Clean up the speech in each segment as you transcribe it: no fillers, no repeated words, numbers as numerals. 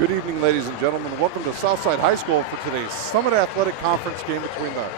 Good evening, ladies and gentlemen. Welcome to Southside High School for today's Summit Athletic Conference game between the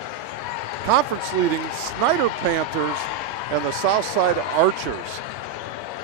conference-leading Snider Panthers and the Southside Archers.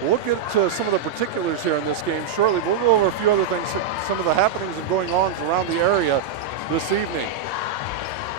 We'll get to some of the particulars here in this game shortly. We'll go over a few other things, some of the happenings and going-ons around the area this evening.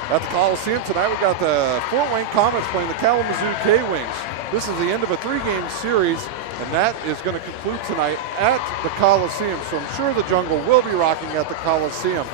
At the Coliseum tonight, we got the Fort Wayne Comets playing the Kalamazoo K-Wings. This is the end of a three-game series, and that is going to conclude tonight at the Coliseum. So I'm sure the Jungle will be rocking at the Coliseum.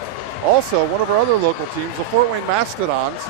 Also, one of our other local teams, the Fort Wayne Mastodons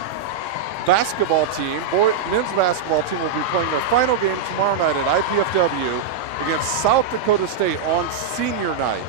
basketball team, men's basketball team, will be playing their final game tomorrow night at IPFW against South Dakota State on senior night.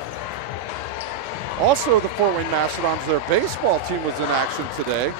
Also, the Fort Wayne Mastodons, their baseball team was in action today,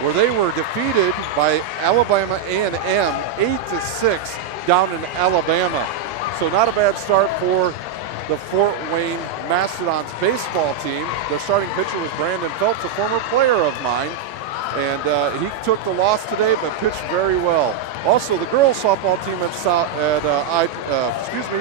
where they were defeated by Alabama A&M 8-6 down in Alabama. So not a bad start for the Fort Wayne Mastodons baseball team. Their starting pitcher was Brandon Phelps, a former player of mine, and he took the loss today, but pitched very well. Also, the girls softball team at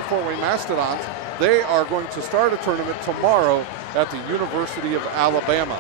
Fort Wayne Mastodons, they are going to start a tournament tomorrow at the University of Alabama.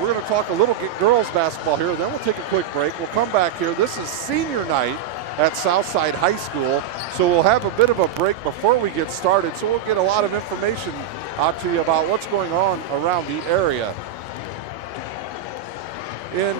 We're going to talk a little girls basketball here, then we'll take a quick break. We'll come back here. This is senior night at Southside High School, so we'll have a bit of a break before we get started, so we'll get a lot of information out to you about what's going on around the area. In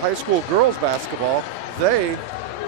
high school girls basketball, they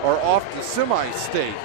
are off to semi-state.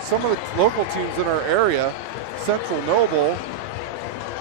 Some of the local teams in our area, Central Noble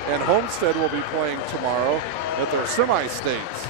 and Homestead, will be playing tomorrow at their semi-states.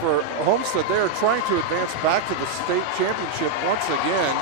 For Homestead, they are trying to advance back to the state championship once again,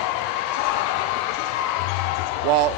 while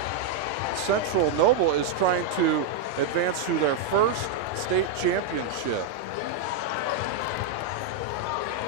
Central Noble is trying to advance to their first state championship.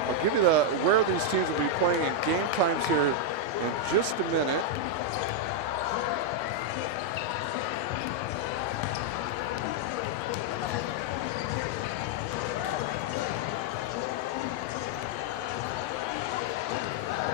I'll give you where these teams will be playing in game times here in just a minute.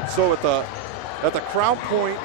So at the Crown Point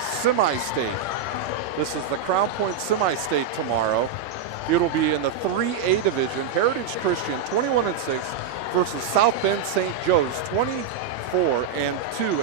semi-state, this is the Crown Point semi-state tomorrow. It'll be in the 3A division. Heritage Christian 21-6 versus South Bend St. Joe's 24-2,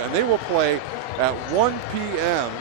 and they will play at 1 p.m.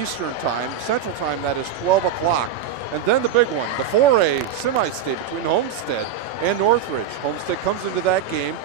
Eastern time, Central time, that is 12 o'clock. And then the big one, the 4A semi-state between Homestead and Northridge. Homestead comes into that game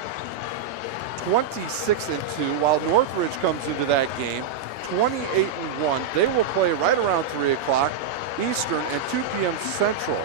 26-2, while Northridge comes into that game 28-1. They will play right around 3 o'clock Eastern and 2 p.m. Central.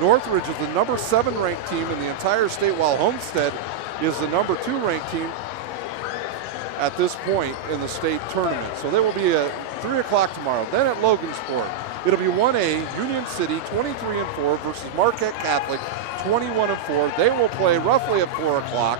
Northridge is the number 7 ranked team in the entire state, while Homestead is the number 2 ranked team at this point in the state tournament. So they will be at 3 o'clock tomorrow. Then at Logansport, it'll be 1A, Union City 23-4 versus Marquette Catholic 21-4. They will play roughly at 4 o'clock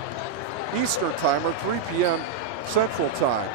Eastern time or 3 p.m. Central time.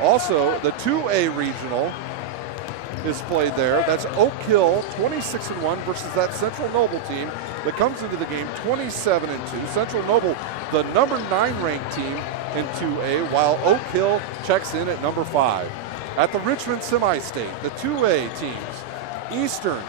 Also, the 2A regional is played there. That's Oak Hill 26-1 versus that Central Noble team that comes into the game 27-2. Central Noble, the number 9 ranked team in 2A, while Oak Hill checks in at number 5. At the Richmond semi-state, the 2A teams, Eastern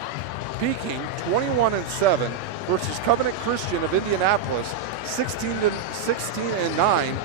peaking 21-7 versus Covenant Christian of Indianapolis 16-9,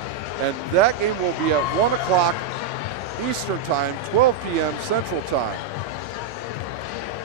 and that game will be at 1 o'clock Eastern time, 12 p.m. Central time.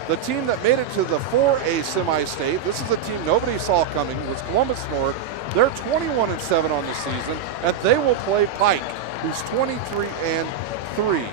The team that made it to the 4A semi-state, this is a team nobody saw coming, was Columbus North. They're 21-7 on the season, and they will play Pike, who's 23-3.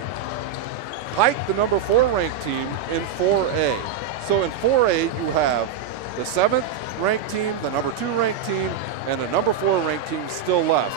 Pike, the number 4 ranked team in 4A. So in 4A, you have the 7th ranked team, the number 2 ranked team, and the number 4 ranked team still left.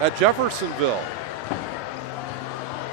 At Jeffersonville,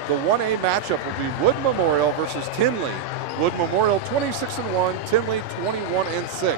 the 1A matchup will be Wood Memorial versus Tinley. Wood Memorial 26-1, Tinley 21-6.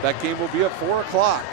That game will be at 4 o'clock.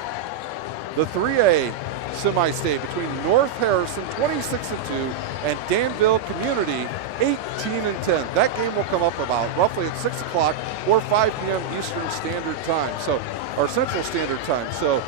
The 3A semi-state between North Harrison 26-2 and Danville Community 18-10. That game will come up about roughly at 6 o'clock or 5 p.m. Eastern Standard Time, or Central Standard Time. So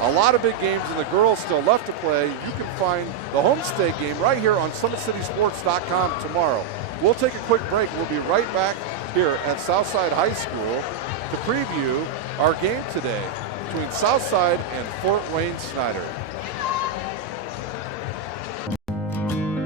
A lot of big games, and the girls still left to play. You can find the Homestead game right here on SummitCitySports.com tomorrow. We'll take a quick break. We'll be right back here at Southside High School to preview our game today between Southside and Fort Wayne Snider.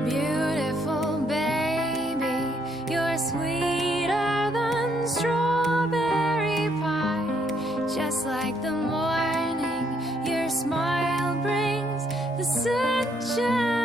Beautiful baby, you're sweeter than strawberry pie. Just like the morning, your smile brings the sunshine.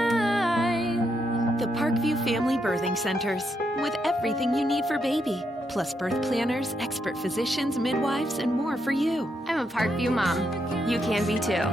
The Parkview Family Birthing Centers, with everything you need for baby, plus birth planners, expert physicians, midwives, and more for you. I'm a Parkview mom. You can be too.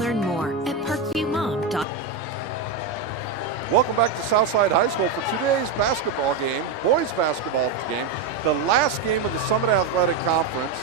Learn more at parkviewmom.com. Welcome back to Southside High School for today's basketball game, boys basketball game. The last game of the Summit Athletic Conference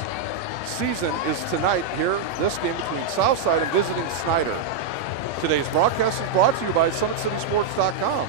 season is tonight here, this game between Southside and visiting Snider. Today's broadcast is brought to you by SummitCitySports.com.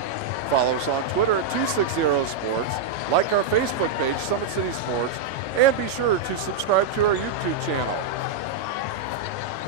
Follow us on Twitter at 260sports, like our Facebook page, Summit City Sports, and be sure to subscribe to our YouTube channel.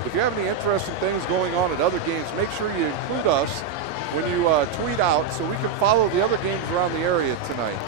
If you have any interesting things going on at other games, make sure you include us when you tweet out so we can follow the other games around the area tonight.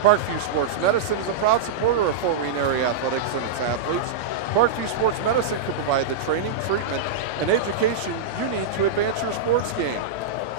Parkview Sports Medicine is a proud supporter of Fort Wayne area athletics and its athletes. Parkview Sports Medicine can provide the training, treatment, and education you need to advance your sports game.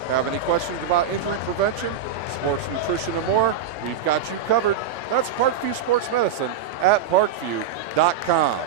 Have any questions about injury prevention, sports nutrition, and more? We've got you covered. That's Parkview Sports Medicine at parkview.com.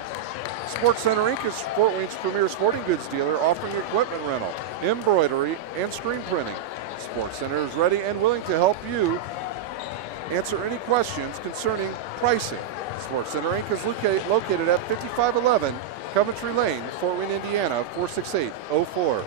Sports Center Inc. is Fort Wayne's premier sporting goods dealer, offering equipment rental, embroidery, and screen printing. Sports Center is ready and willing to help you answer any questions concerning pricing. Sports Center Inc. is located at 5511 Coventry Lane, Fort Wayne, Indiana, 46804.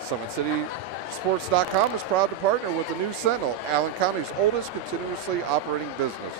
SummitCitySports.com is proud to partner with the News Sentinel, Allen County's oldest continuously operating business,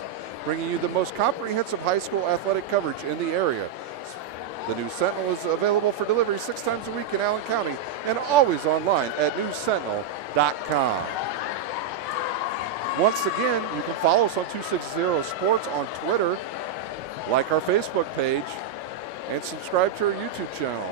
bringing you the most comprehensive high school athletic coverage in the area. The News Sentinel is available for delivery 6 times a week in Allen County and always online at newssentinel.com. Once again, you can follow us on 260 Sports on Twitter, like our Facebook page, and subscribe to our YouTube channel.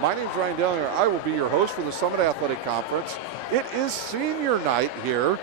My name is Ryan Dellinger. I will be your host for the Summit Athletic Conference. It is senior night here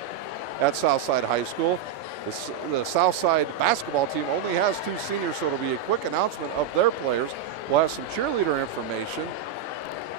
at Southside High School. The Southside basketball team only has 2 seniors, so it'll be a quick announcement of their players. We'll have some cheerleader information,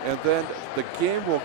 and then the game will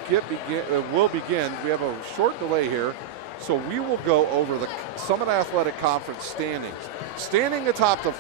begin. We have a short delay here, so we will go over the Summit Athletic Conference standings. Standing atop the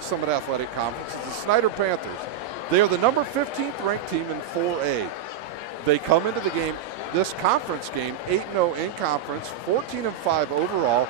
Summit Athletic Conference is the Snider Panthers. They are the number 15th ranked team in 4A. They come into the game, this conference game, 8-0 in conference, 14-5 overall.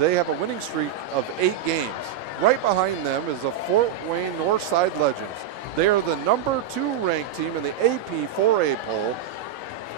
They have a winning streak of 8 games. Right behind them is the Fort Wayne Northside Legends. They are the number 2 ranked team in the AP 4A poll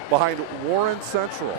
behind Warren Central.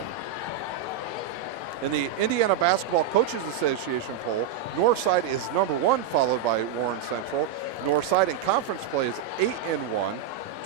In the Indiana Basketball Coaches Association poll, Northside is number 1, followed by Warren Central. Northside in conference play is 8-1,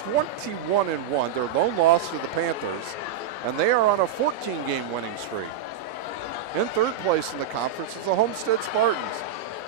21-1. Their lone loss to the Panthers, and they are on a 14-game winning streak. In third place in the conference is the Homestead Spartans.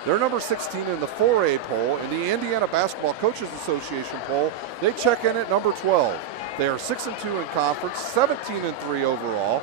They're number 16 in the 4A poll. In the Indiana Basketball Coaches Association poll, they check in at number 12. They are 6-2 in conference, 17-3 overall,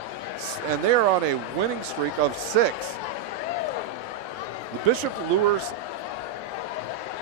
and they are on a winning streak of 6. The Bishop Lures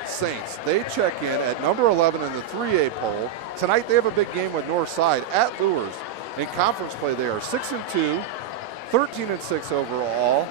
Saints, they check in at number 11 in the 3A poll. Tonight they have a big game with Northside at Lures. In conference play, they are 6-2, 13-6 overall,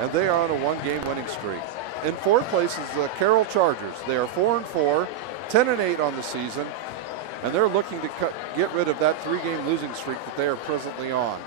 and they are on a 1-game winning streak. In fourth place is the Carroll Chargers. They are 4-4, 10-8 on the season, and they're looking to get rid of that 3-game losing streak that they are presently on.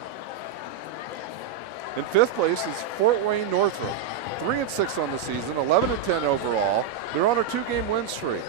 In fifth place is Fort Wayne Northrop, 3-6 on the season, 11-10 overall. They're on a 2-game win streak.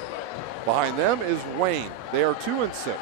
Behind them is Wayne. They are 2-6,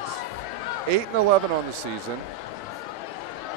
8-11 on the season.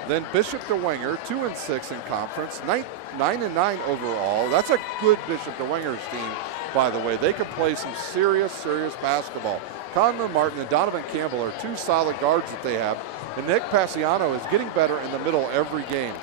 Then Bishop DeWinger, 2-6 in conference, 9-9 overall. That's a good Bishop DeWinger's team, by the way. They can play some serious basketball. Conlon Martin and Donovan Campbell are 2 solid guards that they have. And Nick Passiano is getting better in the middle every game.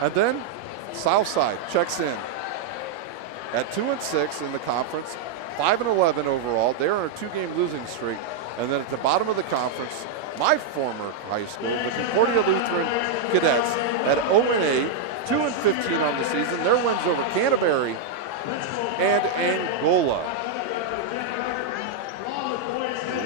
And then Southside checks in at 2-6 in the conference, 5-11 overall. They're on a 2-game losing streak. And then at the bottom of the conference, my former high school, the Concordia Lutheran Cadets, at 0-8, 2-15 on the season. Their wins over Canterbury and Angola.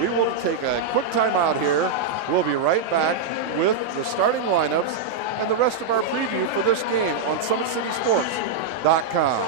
We will take a quick timeout here. We'll be right back with the starting lineups and the rest of our preview for this game on SummitCitySports.com.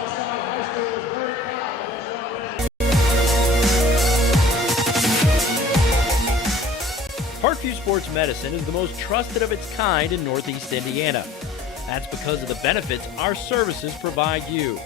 Parkview Sports Medicine is the most trusted of its kind in Northeast Indiana. That's because of the benefits our services provide you.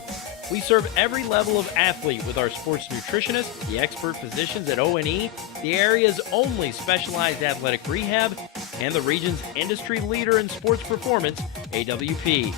We serve every level of athlete with our sports nutritionists, the expert physicians at O&E, the area's only specialized athletic rehab, and the region's industry leader in sports performance, AWP.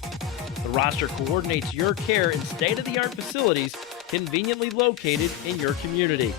The roster coordinates your care in state-of-the-art facilities conveniently located in your community.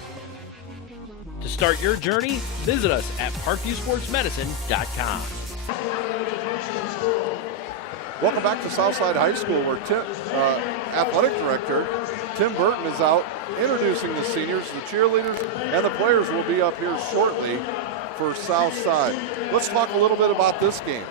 To start your journey, visit us at parkviewsportsmedicine.com. Welcome back to Southside High School, where athletic director Tim Burton is out introducing the seniors, the cheerleaders, and the players will be up here shortly for Southside. Let's talk a little bit about this game.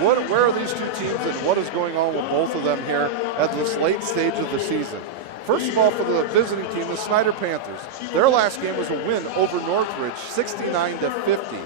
Where are these two teams and what is going on with both of them here at this late stage of the season? First of all, for the visiting team, the Snider Panthers, their last game was a win over Northridge, 69-50.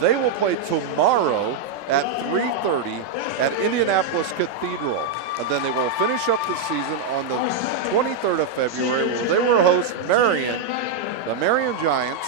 They will play tomorrow at 3:30 at Indianapolis Cathedral. And then they will finish up the season on the 23rd of February, where they will host Marion, the Marion Giants,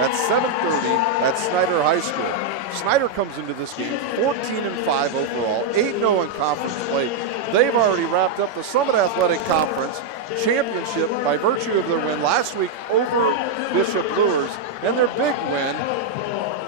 at 7:30 at Snider High School. Snider comes into this game 14-5 overall, 8-0 in conference play. They've already wrapped up the Summit Athletic Conference championship by virtue of their win last week over Bishop Lures and their big win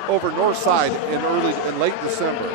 over Northside in late December.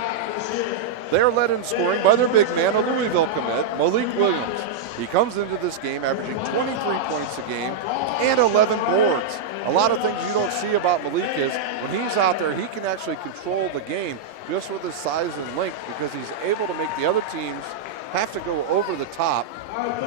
They are led in scoring by their big man, a Louisville commit, Malik Williams. He comes into this game averaging 23 points a game and 11 boards. A lot of things you don't see about Malik is when he's out there, he can actually control the game just with his size and length, because he's able to make the other teams have to go over the top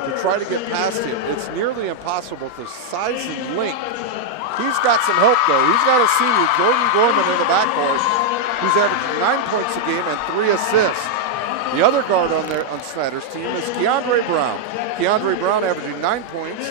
to try to get past him. It's nearly impossible to size and length. He's got some help, though. He's got a senior, Jordan Gorman, in the backcourt, who's averaging 9 points a game and 3 assists. The other guard on Snyder's team is Keandre Brown. Keandre Brown averaging 9 points,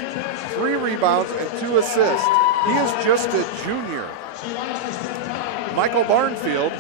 3 rebounds, and 2 assists. He is just a junior. Michael Barnfield,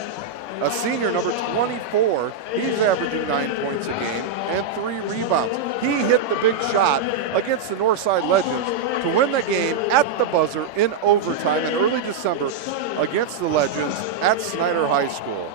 a senior, number 24, he's averaging 9 points a game and 3 rebounds. He hit the big shot against the Northside Legends to win the game at the buzzer in overtime in early December against the Legends at Snider High School.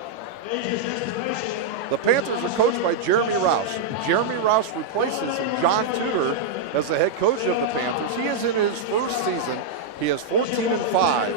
The Panthers are coached by Jeremy Rouse. Jeremy Rouse replaces John Tudor as the head coach of the Panthers. He is in his first season. He is 14-5.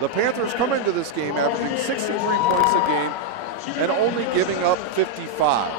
The Panthers come into this game averaging 63 points a game and only giving up 55.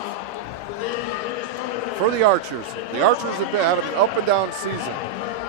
For the Archers have been having an up and down season.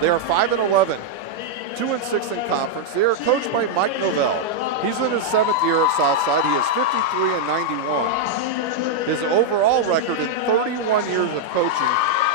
They are 5-11, 2-6 in conference. They are coached by Mike Novell. He's in his 7th year at Southside. He is 53-91. His overall record in 31 years of coaching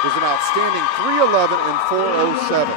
is an outstanding 311 and 407.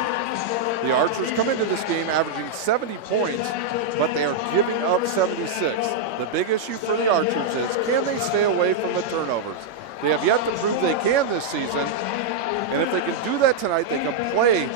The Archers come into this game averaging 70 points, but they are giving up 76. The big issue for the Archers is, can they stay away from the turnovers? They have yet to prove they can this season, and if they can do that tonight, they can play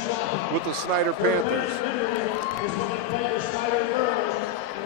with the Snider Panthers.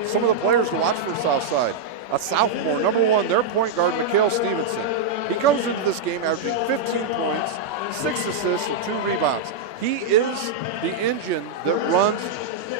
Some of the players to watch for Southside. A sophomore, number 1, their point guard, Mikhail Stevenson. He comes into this game averaging 15 points, 6 assists, and 2 rebounds. He is the engine that runs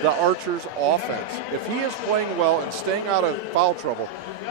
the Archers' offense. If he is playing well and staying out of foul trouble,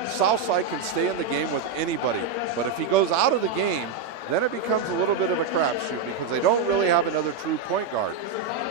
Southside can stay in the game with anybody. But if he goes out of the game, then it becomes a little bit of a crapshoot because they don't really have another true point guard.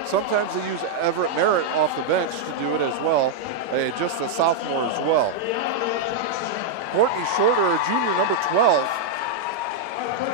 Sometimes they use Everett Merritt off the bench to do it as well, just a sophomore as well. Courtney Shorter, a junior, number 12.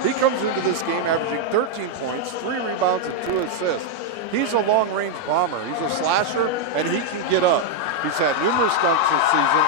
He comes into this game averaging 13 points, 3 rebounds, and 2 assists. He's a long-range bomber. He's a slasher, and he can get up. He's had numerous dunks this season,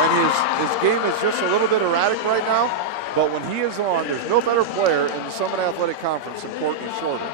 and his game is just a little bit erratic right now, but when he is on, there's no better player in the Summit Athletic Conference than Courtney Shorter.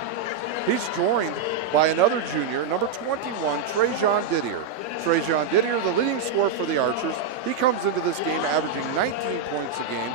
He's joined by another junior, number 21, Trajan Didier. Trajan Didier, the leading scorer for the Archers. He comes into this game averaging 19 points a game,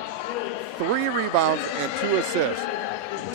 3 rebounds, and 2 assists.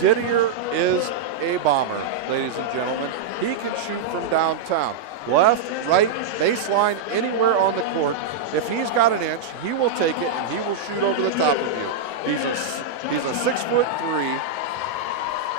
Didier is a bomber, ladies and gentlemen. He can shoot from downtown. Left, right, baseline, anywhere on the court. If he's got an inch, he will take it and he will shoot over the top of you. He's a 6'3",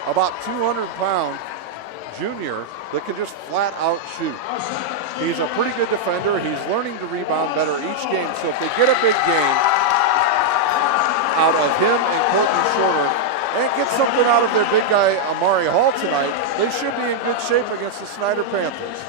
about 200-pound junior that can just flat out shoot. He's a pretty good defender. He's learning to rebound better each game. So if they get a big game out of him and Courtney Shorter and get something out of their big guy Amari Hall tonight, they should be in good shape against the Snider Panthers.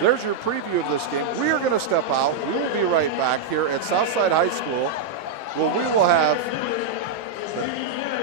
There's your preview of this game. We are going to step out. We will be right back here at Southside High School, where we will have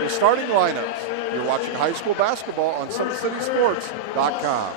the starting lineups. You're watching high school basketball on SummitCitySports.com.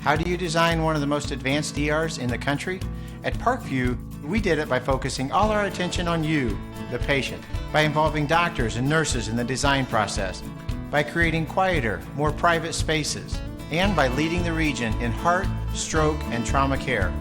How do you design one of the most advanced DRs in the country? At Parkview, we did it by focusing all our attention on you, the patient, by involving doctors and nurses in the design process, by creating quieter, more private spaces, and by leading the region in heart, stroke, and trauma care.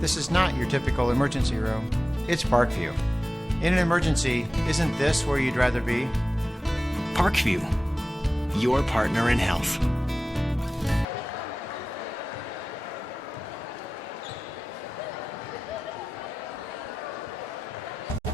This is not your typical emergency room. It's Parkview. In an emergency, isn't this where you'd rather be? Parkview, your partner in health.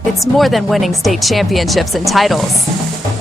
It's more than winning state championships and titles.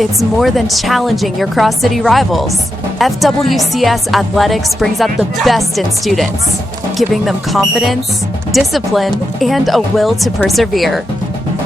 It's more than challenging your cross-city rivals. FWCS Athletics brings out the best in students, giving them confidence, discipline, and a will to persevere.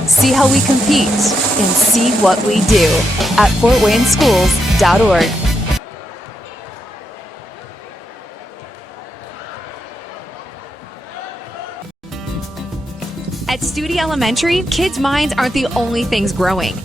See how we compete and see what we do at FortWayneSchools.org. At Studi Elementary, kids' minds aren't the only things growing.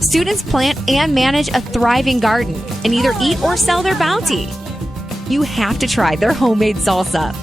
Students plant and manage a thriving garden and either eat or sell their bounty. You have to try their homemade salsa.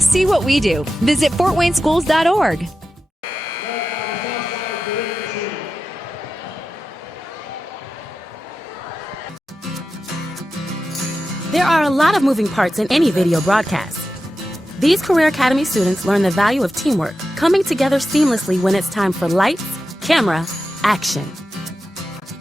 See what we do. Visit FortWayneSchools.org. There are a lot of moving parts in any video broadcast. These Career Academy students learn the value of teamwork, coming together seamlessly when it's time for lights, camera, action.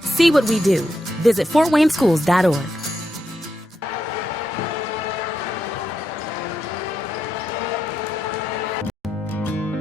See what we do. Visit FortWayneSchools.org.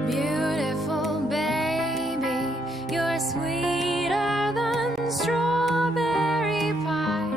Beautiful baby, you're sweeter than strawberry pie.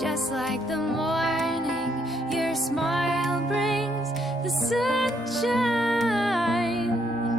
Just like the morning, your smile brings the sunshine.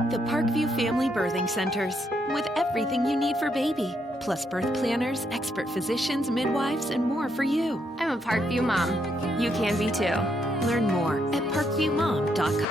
The Parkview Family Birthing Centers, with everything you need for baby, plus birth planners, expert physicians, midwives, and more for you. I'm a Parkview mom. You can be too. Learn more at parkviewmom.com.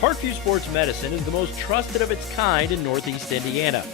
Parkview Sports Medicine is the most trusted of its kind in Northeast Indiana.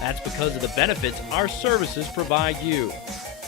That's because of the benefits our services provide you.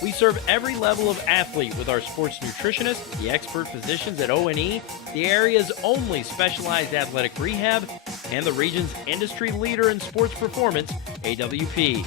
We serve every level of athlete with our sports nutritionists, the expert physicians at O&E, the area's only specialized athletic rehab, and the region's industry leader in sports performance, AWP.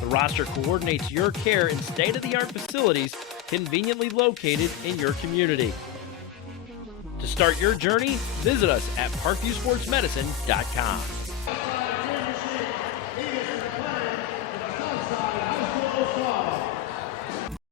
The roster coordinates your care in state-of-the-art facilities conveniently located in your community. To start your journey, visit us at parkviewsportsmedicine.com.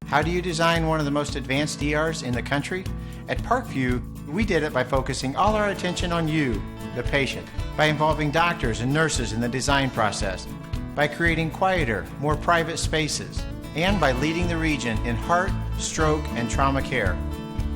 How do you design one of the most advanced DRs in the country? At Parkview, we did it by focusing all our attention on you, the patient, by involving doctors and nurses in the design process, by creating quieter, more private spaces, and by leading the region in heart, stroke, and trauma care.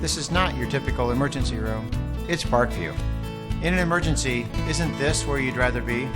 This is not your typical emergency room. It's Parkview. In an emergency, isn't this where you'd rather be?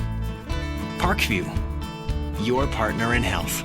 Parkview, your partner in health.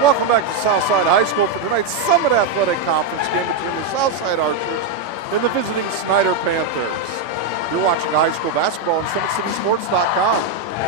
Welcome back to Southside High School for tonight's Summit Athletic Conference game between the Southside Archers and the visiting Snider Panthers. You're watching high school basketball on SummitCitySports.com.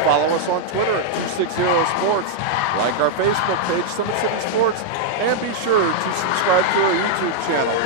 Follow us on Twitter at 260sports. Like our Facebook page, Summit City Sports, and be sure to subscribe to our YouTube channel.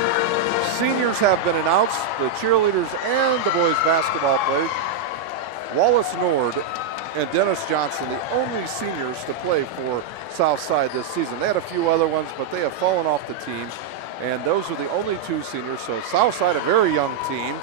seniors have been announced, the cheerleaders and the boys basketball players. Wallace Nord and Dennis Johnson, the only seniors to play for Southside this season. They had a few other ones, but they have fallen off the team, and those are the only 2 seniors. So Southside, a very young team.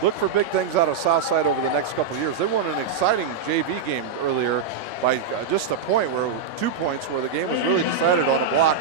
Look for big things out of Southside over the next couple of years. They won an exciting JV game earlier by just a point, 2 points, where the game was really decided on a block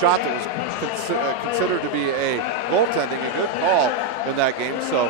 shot that was considered to be a goaltending, a good call in that game. So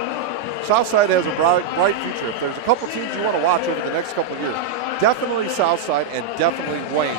Southside has a bright future. If there's a couple teams you want to watch over the next couple of years, definitely Southside and definitely Wayne,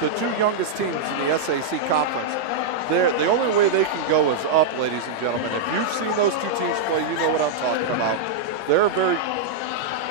the 2 youngest teams in the SAC conference. The only way they can go is up, ladies and gentlemen. If you've seen those 2 teams play, you know what I'm talking about. They're very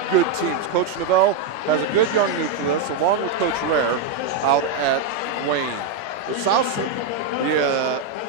good teams. Coach Novell has a good young nucleus, along with Coach Rare out at Wayne. The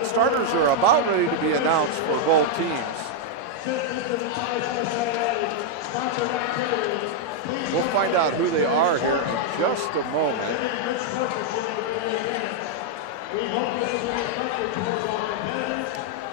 starters are about ready to be announced for both teams. We'll find out who they are here in just a moment.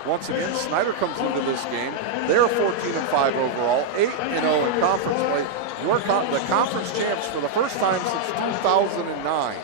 Once again, Snider comes into this game. They're 14-5 overall, 8-0 in conference play. We're the conference champs for the first time since 2009.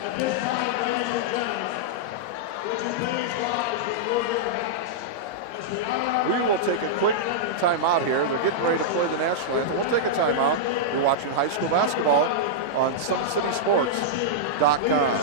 We will take a quick timeout here. They're getting ready to play the national anthem. We'll take a timeout. You're watching high school basketball on SummitCitySports.com.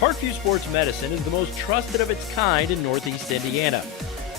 Parkview Sports Medicine is the most trusted of its kind in Northeast Indiana.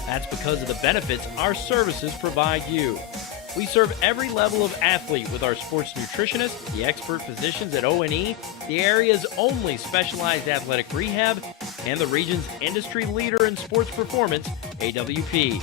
That's because of the benefits our services provide you. We serve every level of athlete with our sports nutritionists, the expert physicians at O&E, the area's only specialized athletic rehab, and the region's industry leader in sports performance, AWP.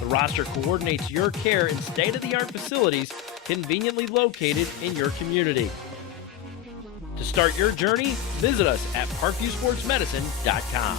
The roster coordinates your care in state-of-the-art facilities conveniently located in your community. To start your journey, visit us at parkviewsportsmedicine.com.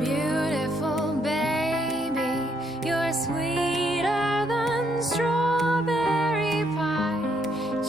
Beautiful baby, you're sweeter than strawberry pie.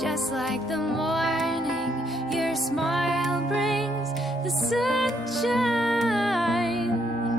Just like the morning, your smile brings the sunshine.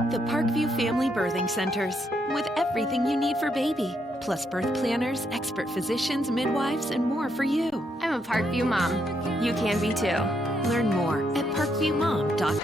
The Parkview Family Birthing Centers, with everything you need for baby, plus birth planners, expert physicians, midwives, and more for you. I'm a Parkview mom. You can be too. Learn more at parkviewmom.com.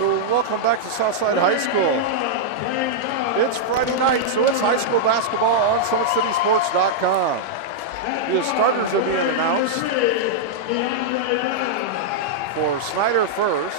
Well, welcome back to Southside High School. It's Friday night, so it's high school basketball on SummitCitySports.com. The starters are being announced for Snider first.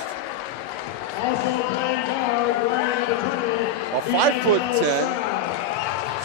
A 5'10"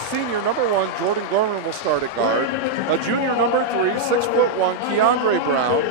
senior number 1, Jordan Gorman will start at guard. A junior number 3, 6'1", Keandre Brown.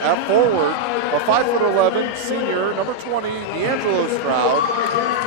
At forward, a 5'11" senior number 20, D'Angelo Stroud.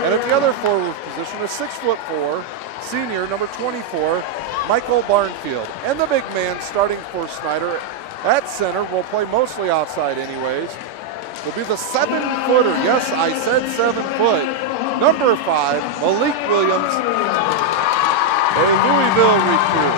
And at the other forward position, a 6'4" senior number 24, Michael Barnfield. And the big man starting for Snider at center will play mostly outside anyways. Will be the 7-footer. Yes, I said 7 foot. Number 5, Malik Williams, a Louisville recruit.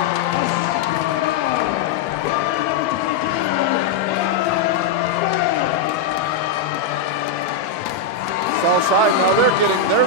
Southside now they're getting their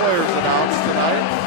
players announced tonight.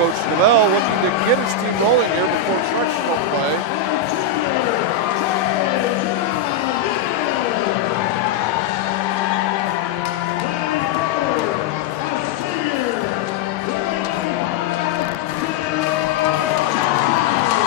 Coach Novell looking to get his team rolling here before instructional play.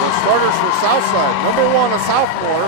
The starters for Southside. Number 1, a sophomore,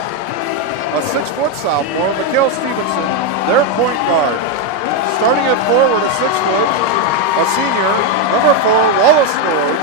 a 6-foot sophomore, Mikhail Stevenson, their point guard. Starting at forward, a 6-foot. A senior, number 4, Wallace Nord.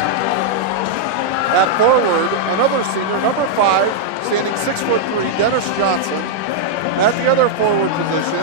At forward, another senior, number 5, standing 6'3", Dennis Johnson. At the other forward position,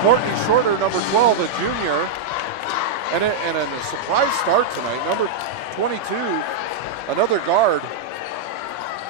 Courtney Shorter, number 12, a junior. And a surprise start tonight, number 22, another guard,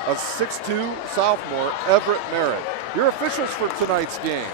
a 6'2 sophomore, Everett Merritt. Your officials for tonight's game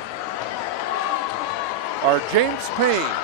are James Payne,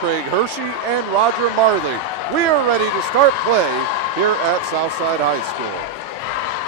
Craig Hershey, and Roger Marley. We are ready to start play here at Southside High School.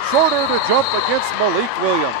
Shorter to jump against Malik Williams.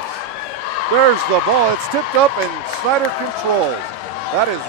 There's the ball. It's tipped up and Snider controls. That is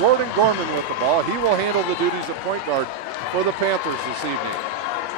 Jordan Gorman with the ball. He will handle the duties of point guard for the Panthers this evening.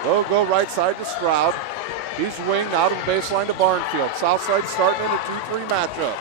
They'll go right side to Stroud. He's winged out of the baseline to Barnfield. Southside starting in a 2-3 matchup.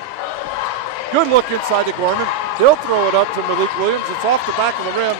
Good look inside to Gorman. He'll throw it up to Malik Williams. It's off the back of the rim.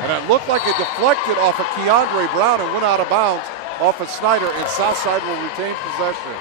And it looked like it deflected off of Keandre Brown and went out of bounds off of Snider, and Southside will retain possession.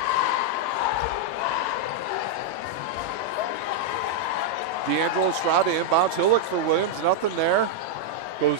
D'Angelo Stroud to inbounds. He'll look for Williams. Nothing there. Goes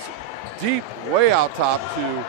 deep, way out top to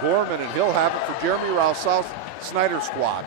Gorman, and he'll have it for Jeremy Rouse, South Snider squad.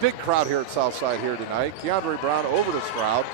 Big crowd here at Southside here tonight. Keandre Brown over to Stroud.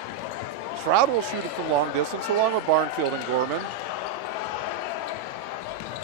Stroud will shoot it from long distance along with Barnfield and Gorman.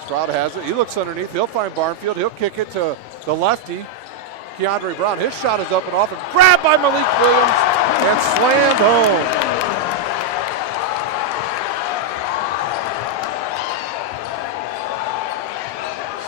Stroud has it. He looks underneath. He'll find Barnfield. He'll kick it to the lefty, Keandre Brown. His shot is up and off and grabbed by Malik Williams and slammed home.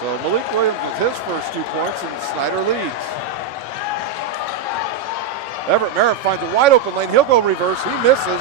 So Malik Williams with his first 2 points and Snider leads. Everett Merritt finds a wide open lane. He'll go reverse. He misses.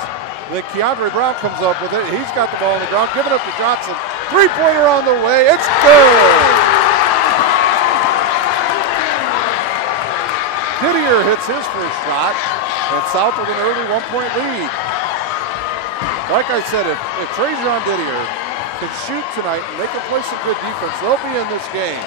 Then Keandre Brown comes up with it. He's got the ball on the ground. Giving up to Johnson. Three-pointer on the way. It's good. Didier hits his first shot. And South with an early 1-point lead. Like I said, if Trajan Didier can shoot tonight and they can play some good defense, they'll be in this game.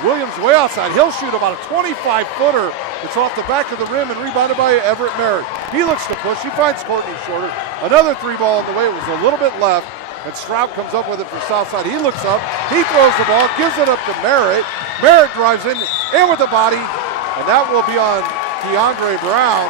Williams way outside. He'll shoot about a 25-footer. It's off the back of the rim and rebounded by Everett Merritt. He looks to push. He finds Courtney Shorter. Another 3-ball on the way. It was a little bit left, and Stroud comes up with it for Southside. He looks up. He throws the ball, gives it up to Merritt. Merritt drives in with the body, and that will be on Keandre Brown.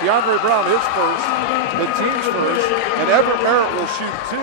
Keandre Brown is first, the team's first, and Everett Merritt will shoot 2.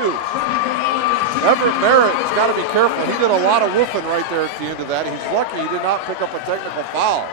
Everett Merritt's got to be careful. He did a lot of woofing right there at the end of that. He's lucky he did not pick up a technical foul.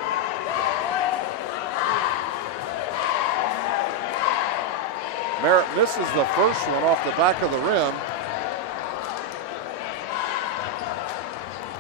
Merritt misses the first one off the back of the rim.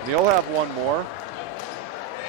And he'll have one more.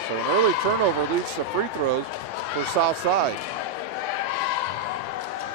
So an early turnover leads to free throws for Southside.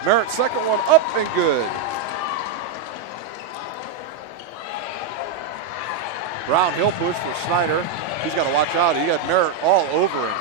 Merritt's second one up and good. Brown, he'll push for Snider. He's got to watch out. He had Merritt all over him.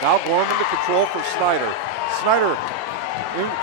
Now Gorman to control for Snider. Snider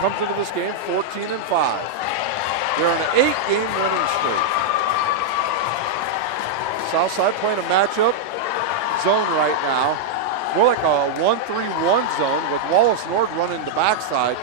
comes into this game 14-5. They're on an 8-game winning streak. Southside playing a matchup zone right now. More like a 1-3-1 zone with Wallace Nord running the backside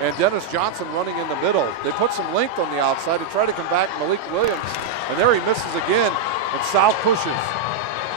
and Dennis Johnson running in the middle. They put some length on the outside to try to come back Malik Williams. And there he misses again. And South pushes.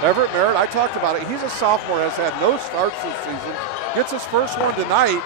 Everett Merritt, I talked about it. He's a sophomore, has had no starts this season. Gets his first one tonight.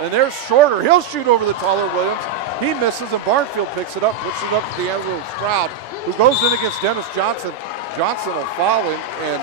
And there's Shorter. He'll shoot over the taller Williams. He misses, and Barnfield picks it up, puts it up to D'Angelo Stroud, who goes in against Dennis Johnson. Johnson will foul him, and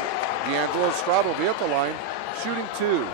D'Angelo Stroud will be at the line, shooting 2.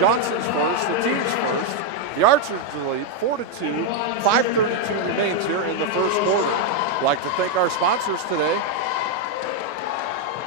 Johnson's first, the team's first. The Archers lead 4-2. 5:32 remains here in the first quarter. I'd like to thank our sponsors today: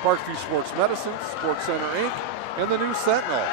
Parkview Sports Medicine, Sports Center Inc., and the new Sentinel.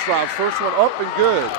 Stroud's first one up and good.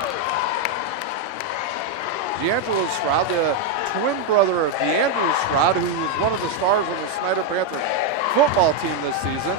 D'Angelo Stroud, the twin brother of DeAndre Stroud, who was one of the stars on the Snider Panther football team this season,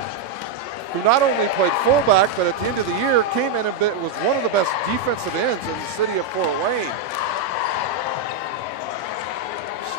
who not only played fullback, but at the end of the year came in and was one of the best defensive ends in the city of Fort Wayne.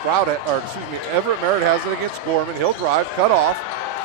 Everett Merritt has it against Gorman. He'll drive, cut off.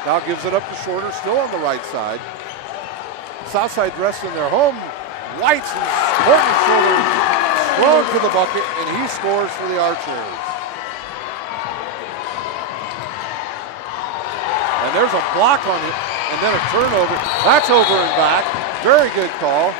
Now gives it up to Shorter, still on the right side. Southside dressed in their home whites, and Courtney Shorter thrown to the bucket, and he scores for the Archers. And there's a block on it, and then a turnover. That's over and back. Very good call.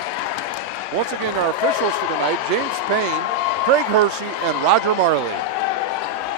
Once again, our officials for tonight, James Payne, Craig Hershey, and Roger Marley.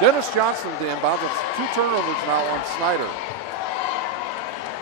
Dennis Johnson at the inbound. It's 2 turnovers now on Snider.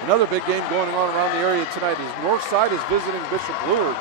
Another big game going on around the area tonight is Northside is visiting Bishop Luers.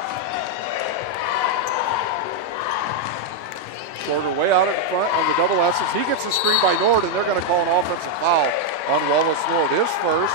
Shorter way out at the front on the double S's. He gets a screen by Nord, and they're going to call an offensive foul on Wallace Nord. His first,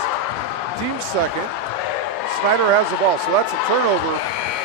team second. Snider has the ball, so that's a turnover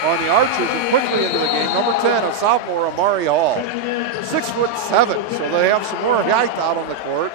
on the Archers, and quickly into the game. Number 10, a sophomore, Amari Hall. 6'7", so they have some more height out on the court.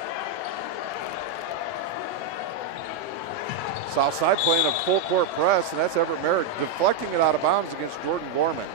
Southside playing a full court press, and that's Everett Merritt deflecting it out of bounds against Jordan Gorman.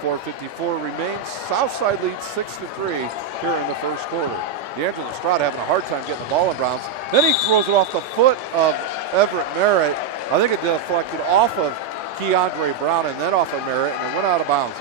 4:54 remains. Southside leads 6-3 here in the first quarter. D'Angelo Stroud having a hard time getting the ball in bounds. Then he throws it off the foot of Everett Merritt. I think it deflected off of Keandre Brown and then off of Merritt, and it went out of bounds.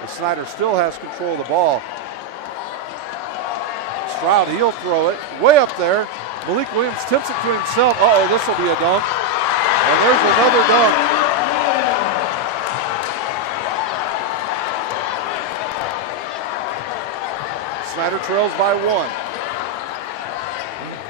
The Snider still has control of the ball. Stroud, he'll throw it way up there. Malik Williams tips it to himself. Uh-oh, this will be a dunk. And there's another dunk. Snider trails by 1.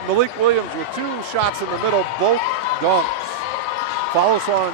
Malik Williams with 2 shots in the middle, both dunks. Follow us on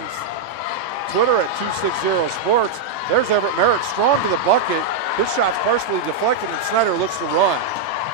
Twitter at 260sports. There's Everett Merritt, strong to the bucket. His shot's partially deflected, and Snider looks to run.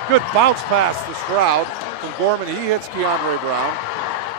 Good bounce pass to Stroud from Gorman. He hits Keandre Brown.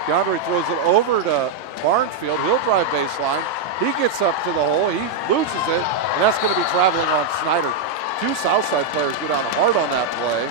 Keandre throws it over to Barnfield. He'll drive baseline. He gets up to the hole. He loses it, and that's going to be traveling on Snider. 2 Southside players go down hard on that play.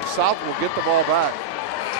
And South will get the ball back.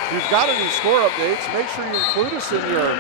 If you've got any score updates, make sure you include us in your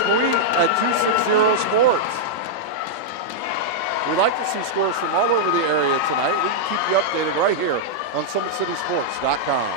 tweet at 260sports. We'd like to see scores from all over the area tonight. We can keep you updated right here on SummitCitySports.com.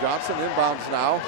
Johnson inbounds now.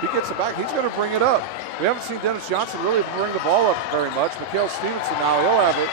He gets it back. He's going to bring it up. We haven't seen Dennis Johnson really bring the ball up very much. Mikhail Stevenson now, he'll have it.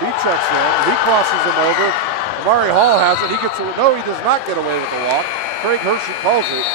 He checks in. He crosses him over. Amari Hall has it. He gets it. No, he does not get away with the walk. Craig Hershey calls it.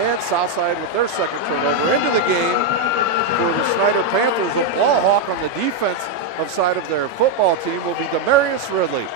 And Southside with their second turnover into the game for the Snider Panthers. A ball hawk on the defense of side of their football team will be Demarius Ridley,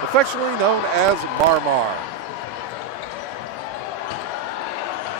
affectionately known as Marmar.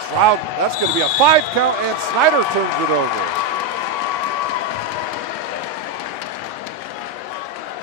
Stroud, that's going to be a 5 count, and Snider turns it over.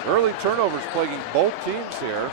Early turnovers plaguing both teams here.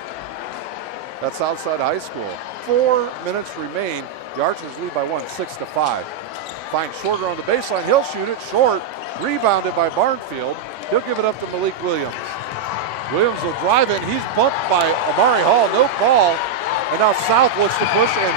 That's Southside High School. 4 minutes remain. The Archers lead by 1, 6-5. Finds Shorter on the baseline. He'll shoot it short. Rebounded by Barnfield. He'll give it up to Malik Williams. Williams will drive it. He's bumped by Amari Hall. No ball. And now South looks to push, and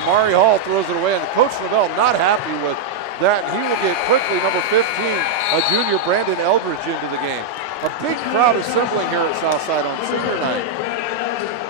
Amari Hall throws it away. And Coach Lavelle not happy with that. And he will get quickly number 15, a junior, Brandon Eldridge, into the game. A big crowd assembling here at Southside on senior night.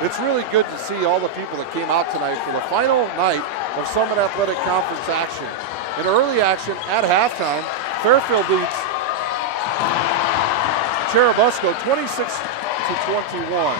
It's really good to see all the people that came out tonight for the final night of Summit Athletic Conference action. In early action at halftime, Fairfield leads Cherubusco 26-21.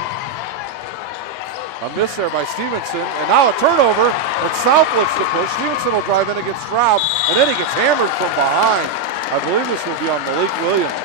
A miss there by Stevenson, and now a turnover, and South looks to push. Stevenson will drive in against Stroud, and then he gets hammered from behind. I believe this will be on Malik Williams.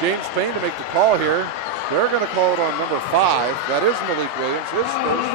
James Payne to make the call here. They're going to call it on number 5. That is Malik Williams, his first,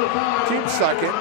team second.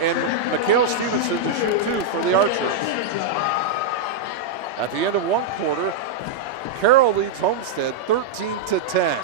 And Mikhail Stevenson to shoot 2 for the Archers. At the end of 1 quarter, Carroll leads Homestead 13-10.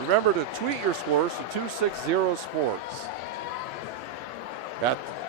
Remember to tweet your scores to 260sports.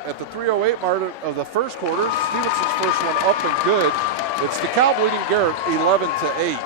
At the 3:08 mark of the first quarter, Stevenson's first one up and good. It's DeKalb leading Garrett 11-8.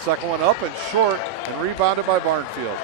Second one up and short and rebounded by Barnfield.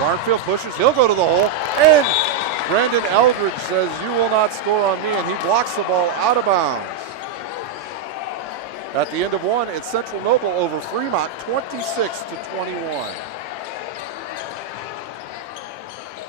Barnfield pushes, he'll go to the hole, and Brandon Eldridge says, "You will not score on me," and he blocks the ball out of bounds. At the end of 1, it's Central Noble over Fremont, 26-21.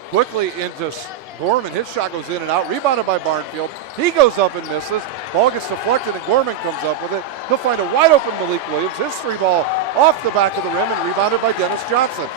Quickly into Gorman, his shot goes in and out, rebounded by Barnfield. He goes up and misses. Ball gets deflected and Gorman comes up with it. He'll find a wide open Malik Williams. His three ball off the back of the rim and rebounded by Dennis Johnson.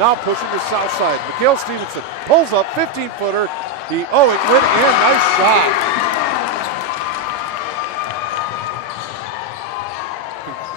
Now pushing to south side. Mikhail Stevenson pulls up, 15-footer. It went in. Nice shot.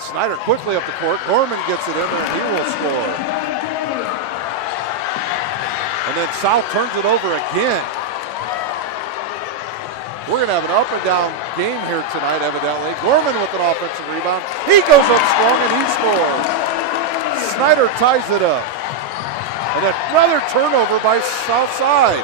Snider quickly up the court. Gorman gets it in there and he will score. And then South turns it over again. We're going to have an up and down game here tonight, evidently. Gorman with an offensive rebound. He goes up strong and he scores. Snider ties it up. And another turnover by Southside.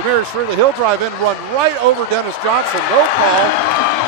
Demarius Ridley, he'll drive in, run right over Dennis Johnson. No call,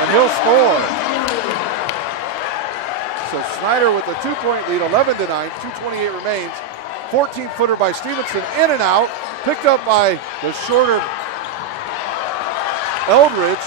and he'll score. So Snider with a 2-point lead, 11-9, 2:28 remains. 14-footer by Stevenson, in and out. Picked up by the shorter Eldridge.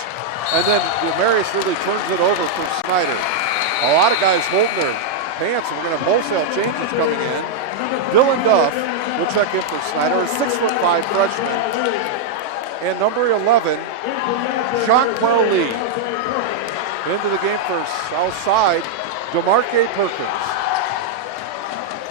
And then Demarius Ridley turns it over for Snider. A lot of guys holding their pants, and we're going to have wholesale changes coming in. Dylan Duff will check in for Snider, a 6'5" freshman. And number 11, Shonquel Lee. Into the game for Southside, DeMarque Perkins.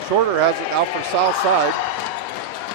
Shorter has it now for Southside.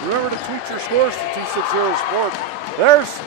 Remember to tweet your scores to 260-SPORTS. There's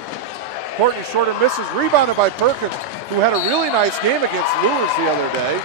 Courtney Shorter, misses, rebounded by Perkins, who had a really nice game against Lewis the other day.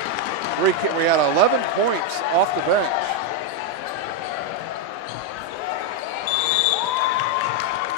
We had 11 points off the bench.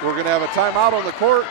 We're going to have a timeout on the court.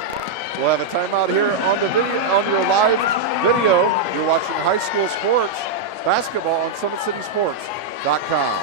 We'll have a timeout here on the video, on your live video. You're watching high school sports basketball on SummitCitySports.com.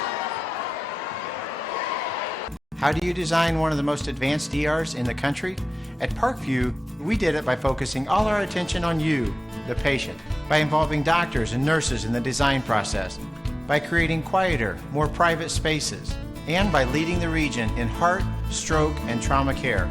How do you design one of the most advanced ERs in the country? At Parkview, we did it by focusing all our attention on you, the patient, by involving doctors and nurses in the design process, by creating quieter, more private spaces, and by leading the region in heart, stroke, and trauma care.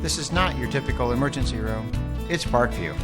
This is not your typical emergency room. It's Parkview.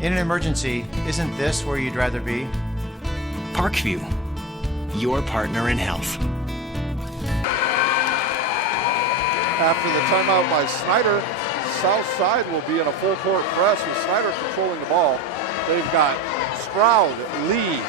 In an emergency, isn't this where you'd rather be? Parkview, your partner in health. After the timeout by Snider, Southside will be in a full court press with Snider controlling the ball. They've got Stroud, Lee,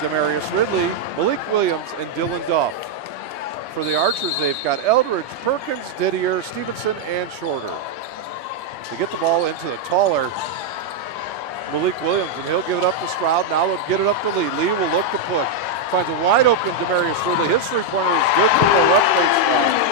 Demarius Ridley, Malik Williams, and Dylan Duff. For the Archers, they've got Eldridge, Perkins, Didier, Stevenson, and Shorter. They get the ball into the taller Malik Williams, and he'll give it up to Stroud. Now they'll get it up to Lee. Lee will look to push. Finds a wide open Demarius Ridley. His three-pointer is good for the left baseline.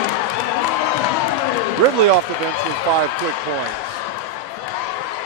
Ridley off the bench with 5 quick points.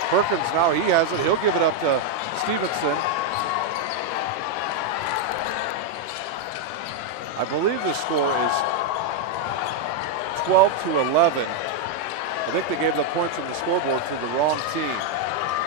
Perkins, now he has it. He'll give it up to Stevenson. I believe the score is 12-11. I think they gave the points on the scoreboard to the wrong team.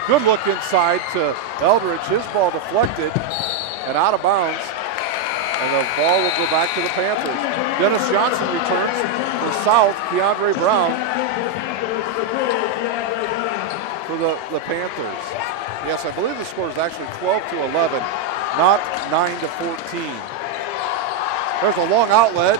Good look inside to Eldridge. His ball deflected and out of bounds. And the ball will go back to the Panthers. Dennis Johnson returns for South. Keandre Brown for the Panthers. Yes, I believe the score is actually 12-11, not 9-14. There's a long outlet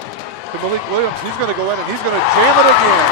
to Malik Williams. He's going to go in and he's going to jam it again.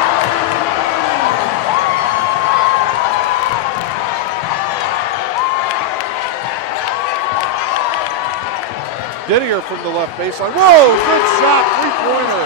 Didier from the left baseline. Whoa, good shot, three-pointer.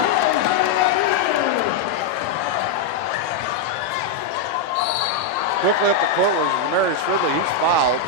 Quickly up the court was Demarius Ridley. He's fouled.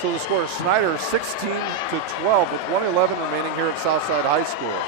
So the score is Snider 16-12 with 1:11 remaining here at Southside High School.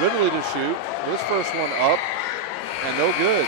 Ridley to shoot. His first one up and no good.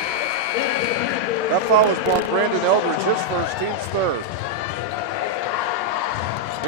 That foul was blocked. Brandon Eldridge, his first, team's third.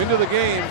Into the game,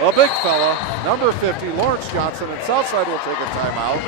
a big fella, number 50, Lawrence Johnson, and Southside will take a timeout.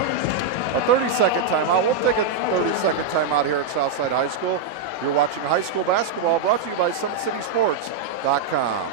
A 30-second timeout. We'll take a 30-second timeout here at Southside High School. You're watching high school basketball brought to you by SummitCitySports.com.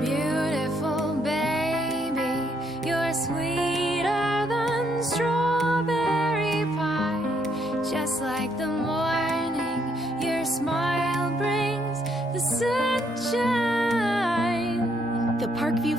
Beautiful baby, you're sweeter than strawberry pie, just like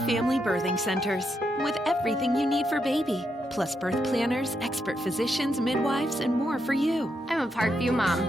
Family Birthing Centers, with everything you need for baby, plus birth planners, expert physicians, midwives, and more for you. I'm a Parkview mom.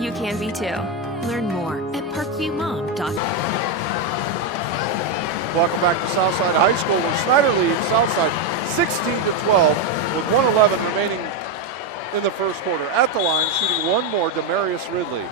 You can be too. Learn more at parkviewmom.com. Welcome back to Southside High School, where Snider leads Southside 16-12 with 1:11 remaining in the first quarter. At the line, shooting one more, Demarius Ridley.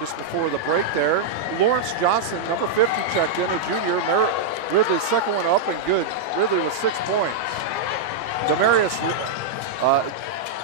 Just before the break there, Lawrence Johnson, number 50, checked in, a junior. Ridley's second one up and good. Ridley with 6 points. Demarius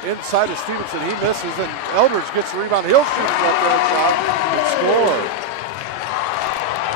inside of Stevenson, he misses, and Eldridge gets the rebound. He'll shoot a left-hand shot and score.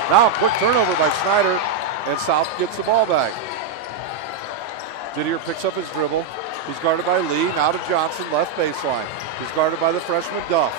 Now a quick turnover by Snider, and South gets the ball back. Didier picks up his dribble. He's guarded by Lee, now to Johnson, left baseline. He's guarded by the freshman Duff.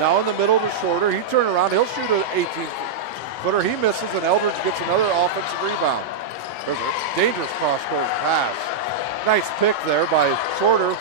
Now in the middle to Shorter. He turned around. He'll shoot an 18-footer. He misses, and Eldridge gets another offensive rebound. There's a dangerous cross-court pass. Nice pick there by Shorter.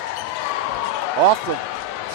Off the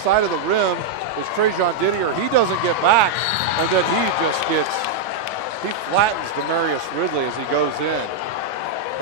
side of the rim is Trajan Didier. He doesn't get back, and then he flattens Demarius Ridley as he goes in.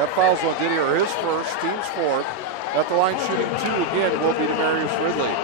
That fouls on Didier, his first, team's fourth. At the line shooting two again will be Demarius Ridley.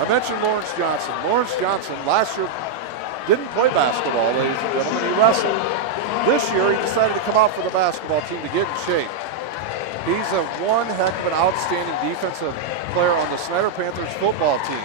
I mentioned Lawrence Johnson. Lawrence Johnson last year didn't play basketball, ladies and gentlemen. He wrestled. This year he decided to come out for the basketball team to get in shape. He's a one heck of an outstanding defensive player on the Snider Panthers football team.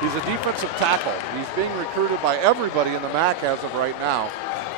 He's a defensive tackle. He's being recruited by everybody in the MAC as of right now.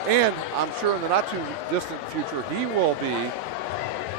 And I'm sure in the not too distant future, he will be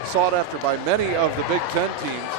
sought after by many of the Big Ten teams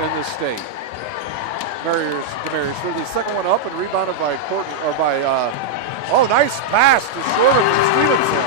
in this state. Demarius Ridley, second one up and rebounded by nice pass to Shorter from Stevenson.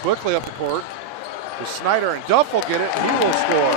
Quickly up the court to Snider, and Duff will get it, and he will score.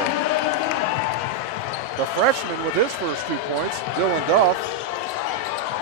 The freshman with his first 2 points, Dylan Duff,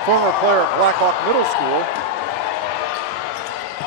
former player at Blackhawk Middle School.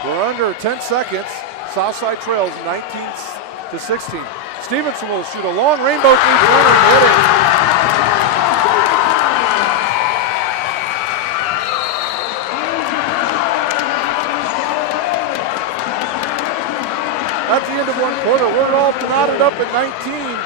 We're under 10 seconds. Southside trails 19-16. Stevenson will shoot a long rainbow three-pointer and hit it. At the end of one quarter, we're all knotted up at 19.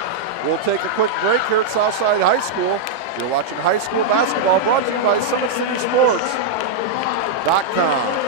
We'll take a quick break here at Southside High School. You're watching high school basketball brought to you by SummitCitySports.com.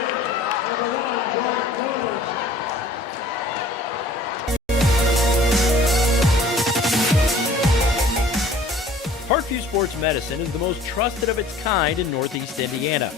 Parkview Sports Medicine is the most trusted of its kind in Northeast Indiana.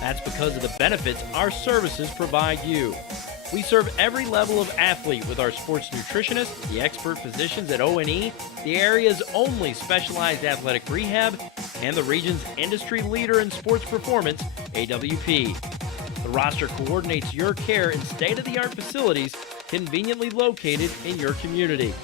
That's because of the benefits our services provide you. We serve every level of athlete with our sports nutritionists, the expert physicians at O&E, the area's only specialized athletic rehab, and the region's industry leader in sports performance, AWP. The roster coordinates your care in state-of-the-art facilities conveniently located in your community.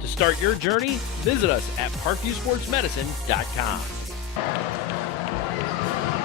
To start your journey, visit us at parkviewsportsmedicine.com.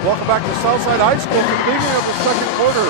Welcome back to Southside High School, the beginning of the second quarter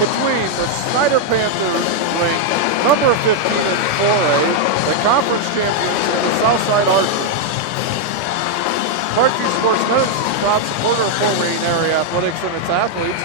between the Snider Panthers, ranked number 15 in 4A, the conference champions, and the Southside Archers. Parkview Sports Medicine is a proud supporter of Fort Wayne area athletics and its athletes.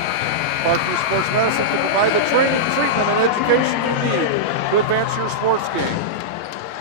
Parkview Sports Medicine can provide the training, treatment, and education you need to advance your sports game.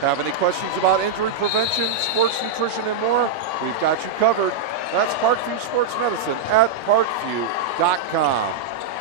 Have any questions about injury prevention, sports nutrition, and more? We've got you covered. That's Parkview Sports Medicine at parkview.com.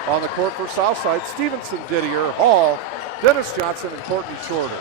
On the court for Southside, Stevenson, Didier, Hall, Dennis Johnson, and Courtney Shorter.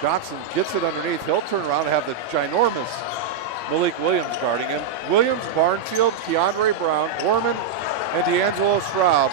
Johnson gets it underneath. He'll turn around and have the ginormous Malik Williams guarding him. Williams, Barnfield, Keandre Brown, Orman, and D'Angelo Straub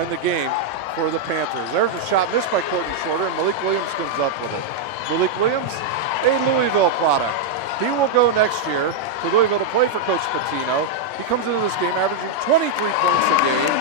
in the game for the Panthers. There's a shot missed by Courtney Shorter, and Malik Williams comes up with it. Malik Williams, a Louisville product. He will go next year to Louisville to play for Coach Patino. He comes into this game averaging 23 points a game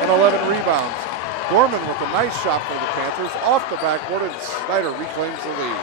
and 11 rebounds. Gorman with a nice shot for the Panthers off the backboard, and Snider reclaims the lead.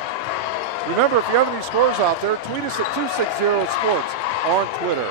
Remember, if you have any scores out there, tweet us at 260sports on Twitter.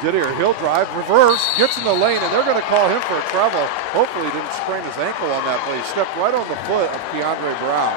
Didier, he'll drive, reverse, gets in the lane, and they're going to call him for a travel. Hopefully he didn't sprain his ankle on that play. He stepped right on the foot of Keandre Brown.